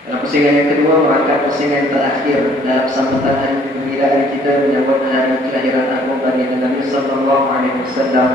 Dalam pusingan yang kedua mengangkat pusingan terakhir dalam sambutan hari kegembiraan kita menyambut hari kelahiran agung baginda Nabi sallallahu alaihi wasallam.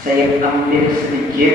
Saya ambil sedikit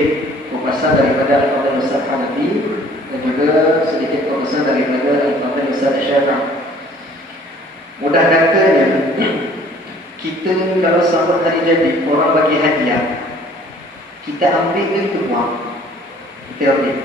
kupasan daripada Al-Fadhil Ustaz Hanafi dan juga sedikit kupasan daripada Al-Fadhil Ustaz Syafi'i. Mudah katanya, kita kalau sambut hari jadi, orang bagi hadiah, kita ambil itu uang, kita ambil.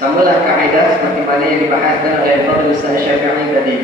Samalah kaedah seperti mana yang dibahaskan oleh Al-Fadhil Ustaz Syafi'i tadi.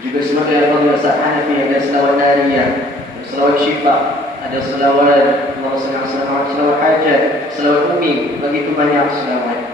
Juga semua oleh Al-Fadhil Ustaz Hanafi, ada selawat nariyah, selawat syifa, ada selawat selawat hajat, selawat umi, begitu banyak selawat.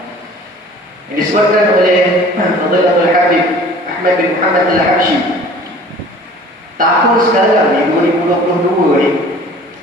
Yang disebutkan oleh Fadilatul Habib Ahmad bin Muhammad Al-Habsyi. Tahun sekarang ni 2022 ni,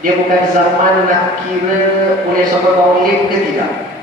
dia bukan zaman nak kira boleh sobat maulid ke tidak,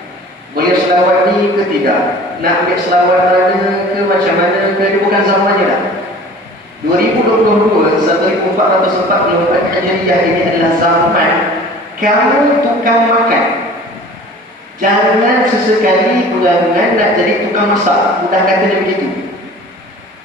boleh selawat ni ke tidak, nak ambil selawat mana ke macam mana ke, dia bukan zamannya dah. 2022 1444 Hijriah ini adalah zaman kamu tukang makan. Jangan sesekali bulan-bulan nak jadi tukang masak. Mudah kata begitu.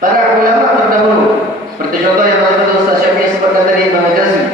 Para ulama terdahulu seperti contoh yang Ustaz Syafi'i sebutkan tadi, Imam Ghazali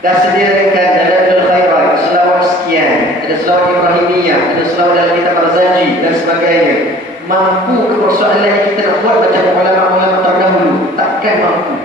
dah sediakan dalam khairat selawat sekian, ada selawat Ibrahimiyah, ada selawat dalam kitab Al-Zaji dan sebagainya. Mampu ke persoalan yang kita nak buat macam ulama-ulama terdahulu? Takkan mampu.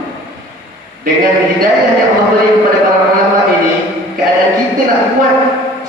Dengan hidayah yang Allah beri kepada para ulama ini, keadaan kita nak buat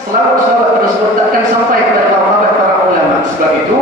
selawat-selawat tersebut takkan sampai kepada para ulama. Sebab itu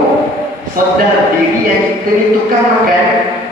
sedar diri yang kita ni tukang makan,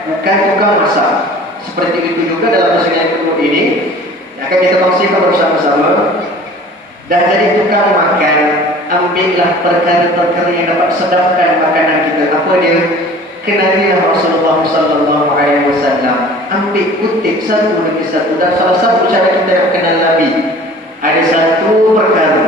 bukan tukang masak. Seperti itu juga dalam masa yang kedua ini akan kita kongsikan bersama-sama. Dah jadi tukang makan, ambillah perkara-perkara yang dapat sedapkan makanan kita. Apa dia? Kenalilah Rasulullah sallallahu alaihi wasallam. Ambil kutip satu demi satu, dan salah satu cara kita nak kenal Nabi, ada satu perkara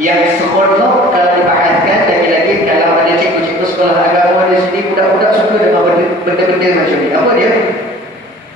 yang seronok kalau dibahaskan. Lagi-lagi kalau ada cikgu-cikgu sekolah agama di hari sini budak-budak suka dengan benda-benda macam ni. Apa dia?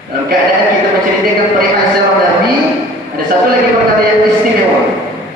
Dalam keadaan kita menceritakan perihal Nabi, ada satu lagi perkara yang istimewa.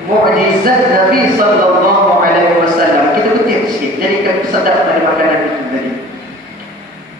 Mukjizat Nabi sallallahu alaihi wasallam. Kita kutip sikit. Jadikan sedap pada makanan itu tadi.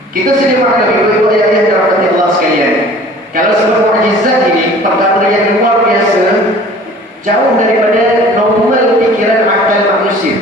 Kita sedia maklum ibu-ibu ayah yang dirahmati Allah sekalian. Kalau sebuah mukjizat ini perkara yang luar biasa, jauh daripada normal pikiran akal manusia.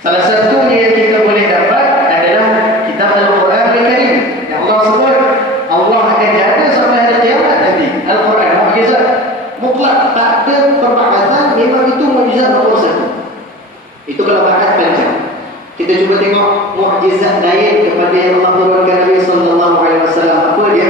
Salah satunya yang kita boleh dapat adalah kitab Al-Quran Al-Karim. Yang Allah sebut, Allah akan jaga sampai hari kiamat nanti. Al-Quran mukjizat mutlak, tak ada perbezaan, memang itu mukjizat nomor satu. Itu kalau bakat panjang. Kita cuba tengok mukjizat lain kepada yang Allah turunkan Nabi sallallahu alaihi wasallam. Apa dia?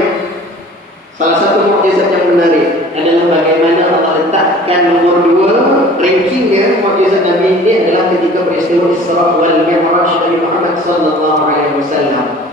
Salah satu mukjizat yang menarik adalah bagaimana Allah letakkan nomor 2 rankingnya mukjizat Nabi ini adalah ketika peristiwa Isra wal Mi'raj Nabi Muhammad sallallahu alaihi wasallam.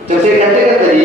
Macam saya katakan tadi,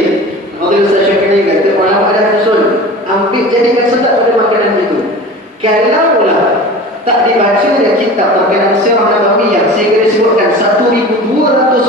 Fadil Ustaz Syafini kata ulama dah usul ambil jadikan sedap pada makanan itu. Kalaulah tak dibaca dari kitab terkenal Sirah Nabawiyah sehingga disebutkan 1200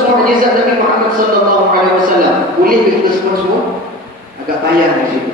mukjizat Nabi Muhammad sallallahu alaihi wasallam, boleh kita sebut semua? Agak payah di situ.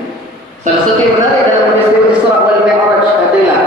Salah satu yang menarik dalam peristiwa Isra wal Mi'raj adalah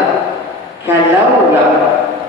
kalaulah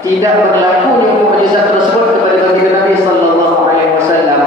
tidak berlakunya mukjizat tersebut kepada baginda Nabi sallallahu alaihi wasallam,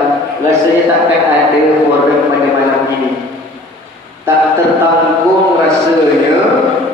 rasanya takkan ada forum pada malam ini. Tak tertanggung rasanya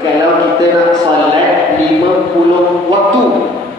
kalau kita nak salat 50 waktu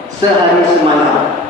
sehari semalam.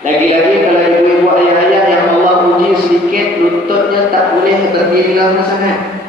Lagi-lagi kalau ibu-ibu ayah-ayah yang Allah uji sedikit, lututnya tak boleh terdiri lama sangat.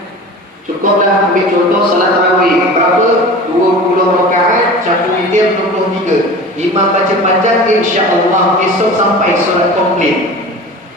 Cukuplah ambil contoh salat tarawih. Berapa? 20 rakaat, 1 witir 23. Imam baca panjang, insya-Allah esok sampai solat komplit.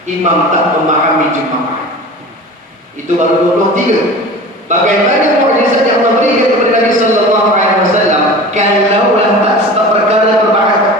Imam tak memahami jemaah. Itu baru 23. Bagaimana mukjizat yang Allah berikan kepada Nabi sallallahu alaihi wasallam kalaulah tak sebab perkara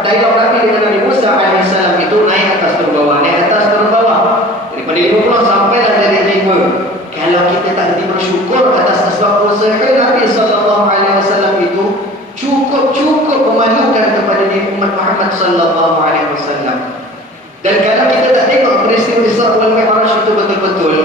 dialog Nabi dengan Nabi Musa alaihissalam itu naik atas turun bawah, naik atas turun bawah daripada 50 sampailah jadi 5. Kalau kita tak bersyukur atas sebab usaha Nabi sallallahu alaihi wasallam itu cukup memalukan kepada diri umat Muhammad sallallahu alaihi wasallam. Dan kalau kita tak tengok peristiwa Isra wal Mi'raj itu betul-betul,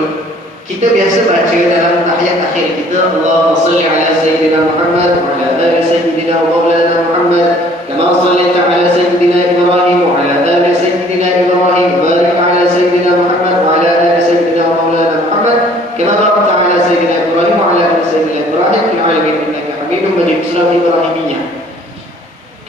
kita biasa baca dalam tahiyat akhir kita, Allahumma salli ala sayyidina Muhammad wa ala ali sayyidina wa maulana Muhammad kama sallaita ala sayyidina Ibrahim wa ala ali sayyidina Ibrahim barik ala sayyidina Muhammad wa ala ali sayyidina wa maulana Muhammad kama barakta ala sayyidina Ibrahim wa ala ali sayyidina Ibrahim fil alamin innaka Hamidum Majid. Surah Ibrahimiyah.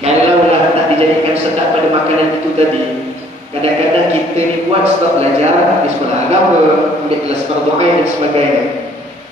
Kalaulah tak dijadikan sedap pada makanan itu tadi, kadang-kadang kita ni buat sebab belajar di sekolah agama, ambil kelas fardu ain dan sebagainya.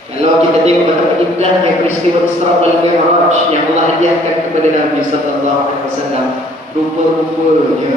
Kalau kita tengok betapa indahnya peristiwa Isra wal Mi'raj yang Allah hadiahkan kepada Nabi sallallahu alaihi wasallam, rupa-rupanya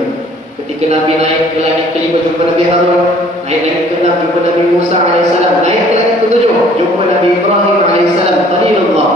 ketika Nabi naik ke langit kelima jumpa Nabi Harun, naik langit ke-6 jumpa Nabi Musa alaihissalam, naik ke langit ke-7 jumpa Nabi Ibrahim alaihissalam, Khalilullah.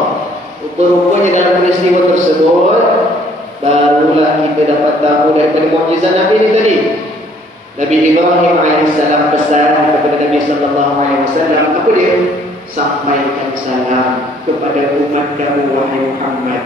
Rupa-rupanya dalam peristiwa tersebut barulah kita dapat tahu daripada mukjizat Nabi ini tadi. Nabi Ibrahim alaihissalam pesan kepada Nabi sallallahu alaihi wasallam, apa dia? Sampaikan salam kepada umat kamu wahai Muhammad.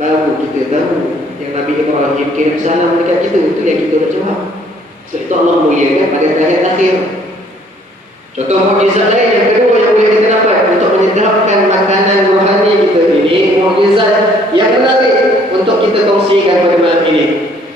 Baru kita tahu yang Nabi Ibrahim kirim salam dekat kita, itu yang kita nak jawab. Sebab itu Allah muliakan pada ayat akhir. Contoh mukjizat lain yang kedua yang boleh kita dapat untuk menyedapkan makanan rohani kita ini, mukjizat yang menarik untuk kita kongsikan pada malam ini.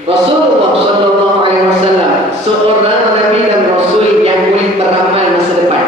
Rasulullah sallallahu alaihi wasallam seorang nabi dan rasul yang boleh beramal masa depan.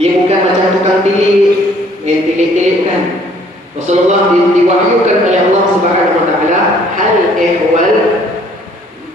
Dia bukan macam tukang tilik, yang tilik-tilikkan. Rasulullah diwahyukan oleh Allah Subhanahu wa taala hal ehwal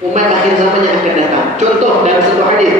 umat akhir zaman yang akan datang. Contoh dalam satu hadis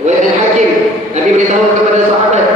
riwayat Al-Hakim, Nabi beritahu kepada sahabat,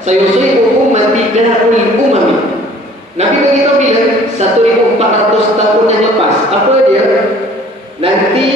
sayusibu ummati da'ul umami. Nabi beritahu bila 1400 tahun yang lepas. Apa dia? Nanti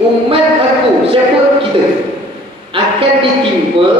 umat aku, siapa kita, akan ditimpa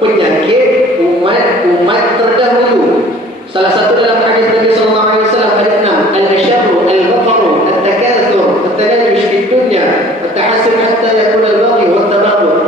penyakit umat terdahulu. Salah satu dalam hadis Nabi sallallahu alaihi wasallam ada 6, al-asharru al-baqaru at-takathur at-tanajush fi dunya at-tahasub hatta yakuna al-baghi wa at-tabaghur.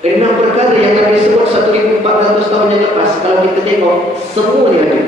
6 perkara yang Nabi sebut 1400 tahun yang lepas. Kalau kita tengok semuanya ada.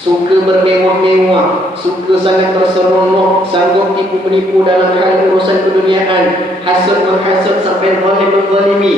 suka bermewah-mewah, suka sangat terseronok, sanggup tipu-menipu dalam hal urusan keduniaan, hasad menghasad sampai zalim menzalimi.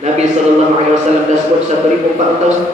Nabi SAW dah sebut 1400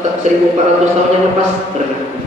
tahun yang lepas berlaku.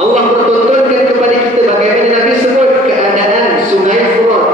Allah bertontonkan kepada kita bagaimana Nabi sebut keadaan Sungai Furat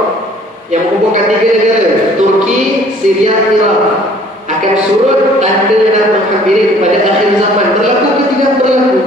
yang menghubungkan 3 negara, Turki, Syria, Iraq, akan surut tanda dan menghampiri kepada akhir zaman. Berlaku ke tidak berlaku?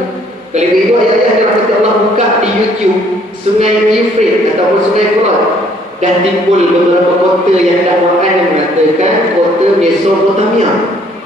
Kalau ibu ayah dirahmati Allah buka di YouTube Sungai Euphrates ataupun Sungai Furat, dan timbul beberapa kota yang dakwaan yang mengatakan kota Mesopotamia.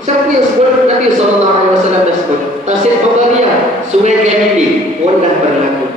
Siapa yang sebut? Nabi SAW dah sebut. Tasir Qadariyah, Sungai Galilei pun dah berlaku.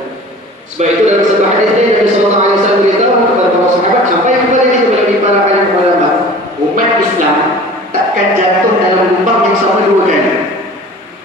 Sebab itu dalam sebuah hadis ini Nabi SAW beritahu kepada para sahabat sampai kepada kita melalui para alim ulama, umat Islam takkan jatuh dalam lubang yang sama 2 kali.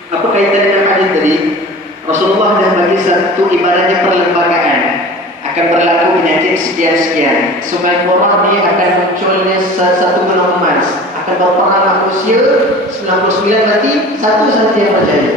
Apa kaitan dengan hadis tadi? Rasulullah dah bagi satu ibaratnya perlembagaan. Akan berlaku penyakit sekian-sekian. Sungai Furat ni akan munculnya satu benang emas. Akan berperang manusia 99 mati, satu sahaja yang berjaya.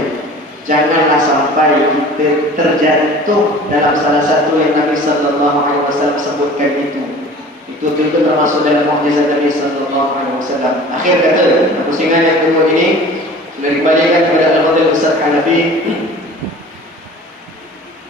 Janganlah sampai kita terjatuh dalam salah satu yang Nabi SAW sebutkan itu. Itu tentu termasuk dalam mukjizat Nabi SAW. Akhir kata, pusingan yang kedua ini sudah dikembalikan kepada Al-Fadhil Ustaz Hanafi.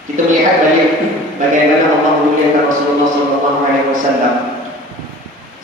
Kita melihat balik bagaimana Allah memuliakan Rasulullah SAW.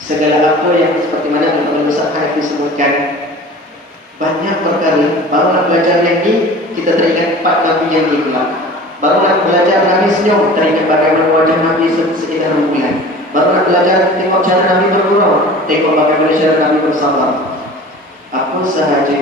Segala apa yang seperti mana Al-Fadhil Ustaz Hanafi sebutkan, banyak perkara. Baru nak belajar yang ini, kita teringat 4 Nabi yang dikelak. Baru nak belajar Nabi senyum, teringat bagaimana wajah Nabi seindah rembulan. Baru nak belajar tengok cara Nabi bergurau, tengok bagaimana cara Nabi bersabar. Apa sahaja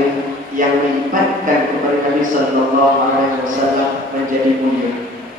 yang melibatkan kepada Nabi SAW menjadi mulia.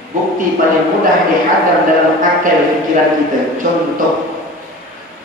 Bukti paling mudah dihadam dalam akal fikiran kita. Contoh,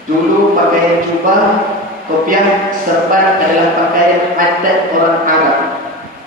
dulu pakaian jubah, kopiah, serban adalah pakaian adat orang Arab.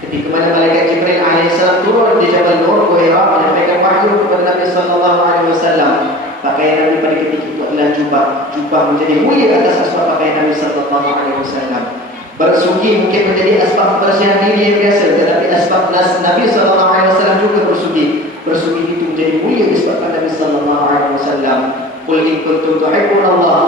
Ketika mana malaikat Jibril AS turun di Jabal Nur, Hira, menyampaikan wahyu kepada Nabi SAW, pakaian Nabi pada ketika itu adalah jubah. Jubah menjadi mulia atas asbab pakaian Nabi SAW. Bersugi mungkin menjadi asbab kebersihan diri yang biasa, tetapi asbab Nabi SAW juga bersugi. Bersugi itu menjadi mulia disebabkan Nabi SAW. Qul in kuntum tuhibbunallah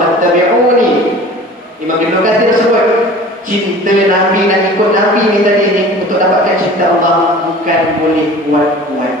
fattabi'uni. Imam Ibn Katsir sebut, cinta Nabi dan ikut Nabi ni tadi ni untuk dapatkan cinta Allah bukan boleh buat-buat.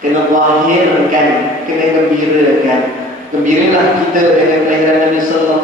Kena zahirkan, kena gembirakan. Gembiralah kita dengan kelahiran Nabi SAW,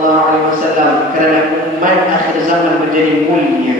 kerana umat akhir zaman menjadi mulia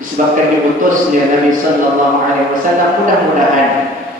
disebabkan diutusnya Nabi SAW. Mudah-mudahan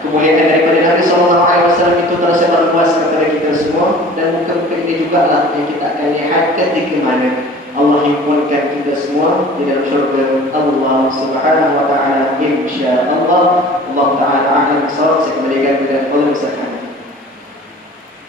kemuliaan daripada Nabi SAW itu tersebar luas kepada kita semua, dan mungkin ini juga lah yang kita akan lihat ketika mana Allah himpunkan kita semua di dalam syurga Allah Subhanahu wa taala, insya-Allah. Allah taala akan bersawab. Saya kembalikan kepada Allah Subhanahu.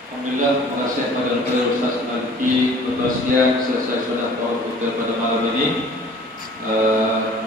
Alhamdulillah, terima kasih kepada Ustaz Maliki. Kebersihan selesai sudah tawaf kita pada malam ini.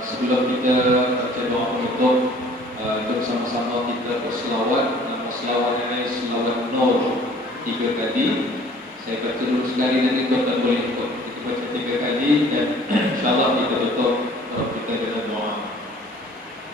Sebelum kita baca doa penutup, jom sama-sama kita berselawat. Nama selawat ini selawat Nur 3 kali. Saya baca dulu sekali, nanti tuan-tuan boleh ikut. Kita baca 3 kali dan insyaAllah kita tutup kita dengan doa.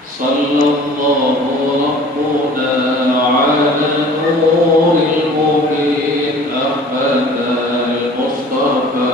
Sallallahu rabbuna ala nuril mubin Ahmad al-Mustafa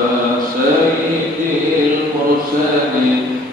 sayyidil mursalin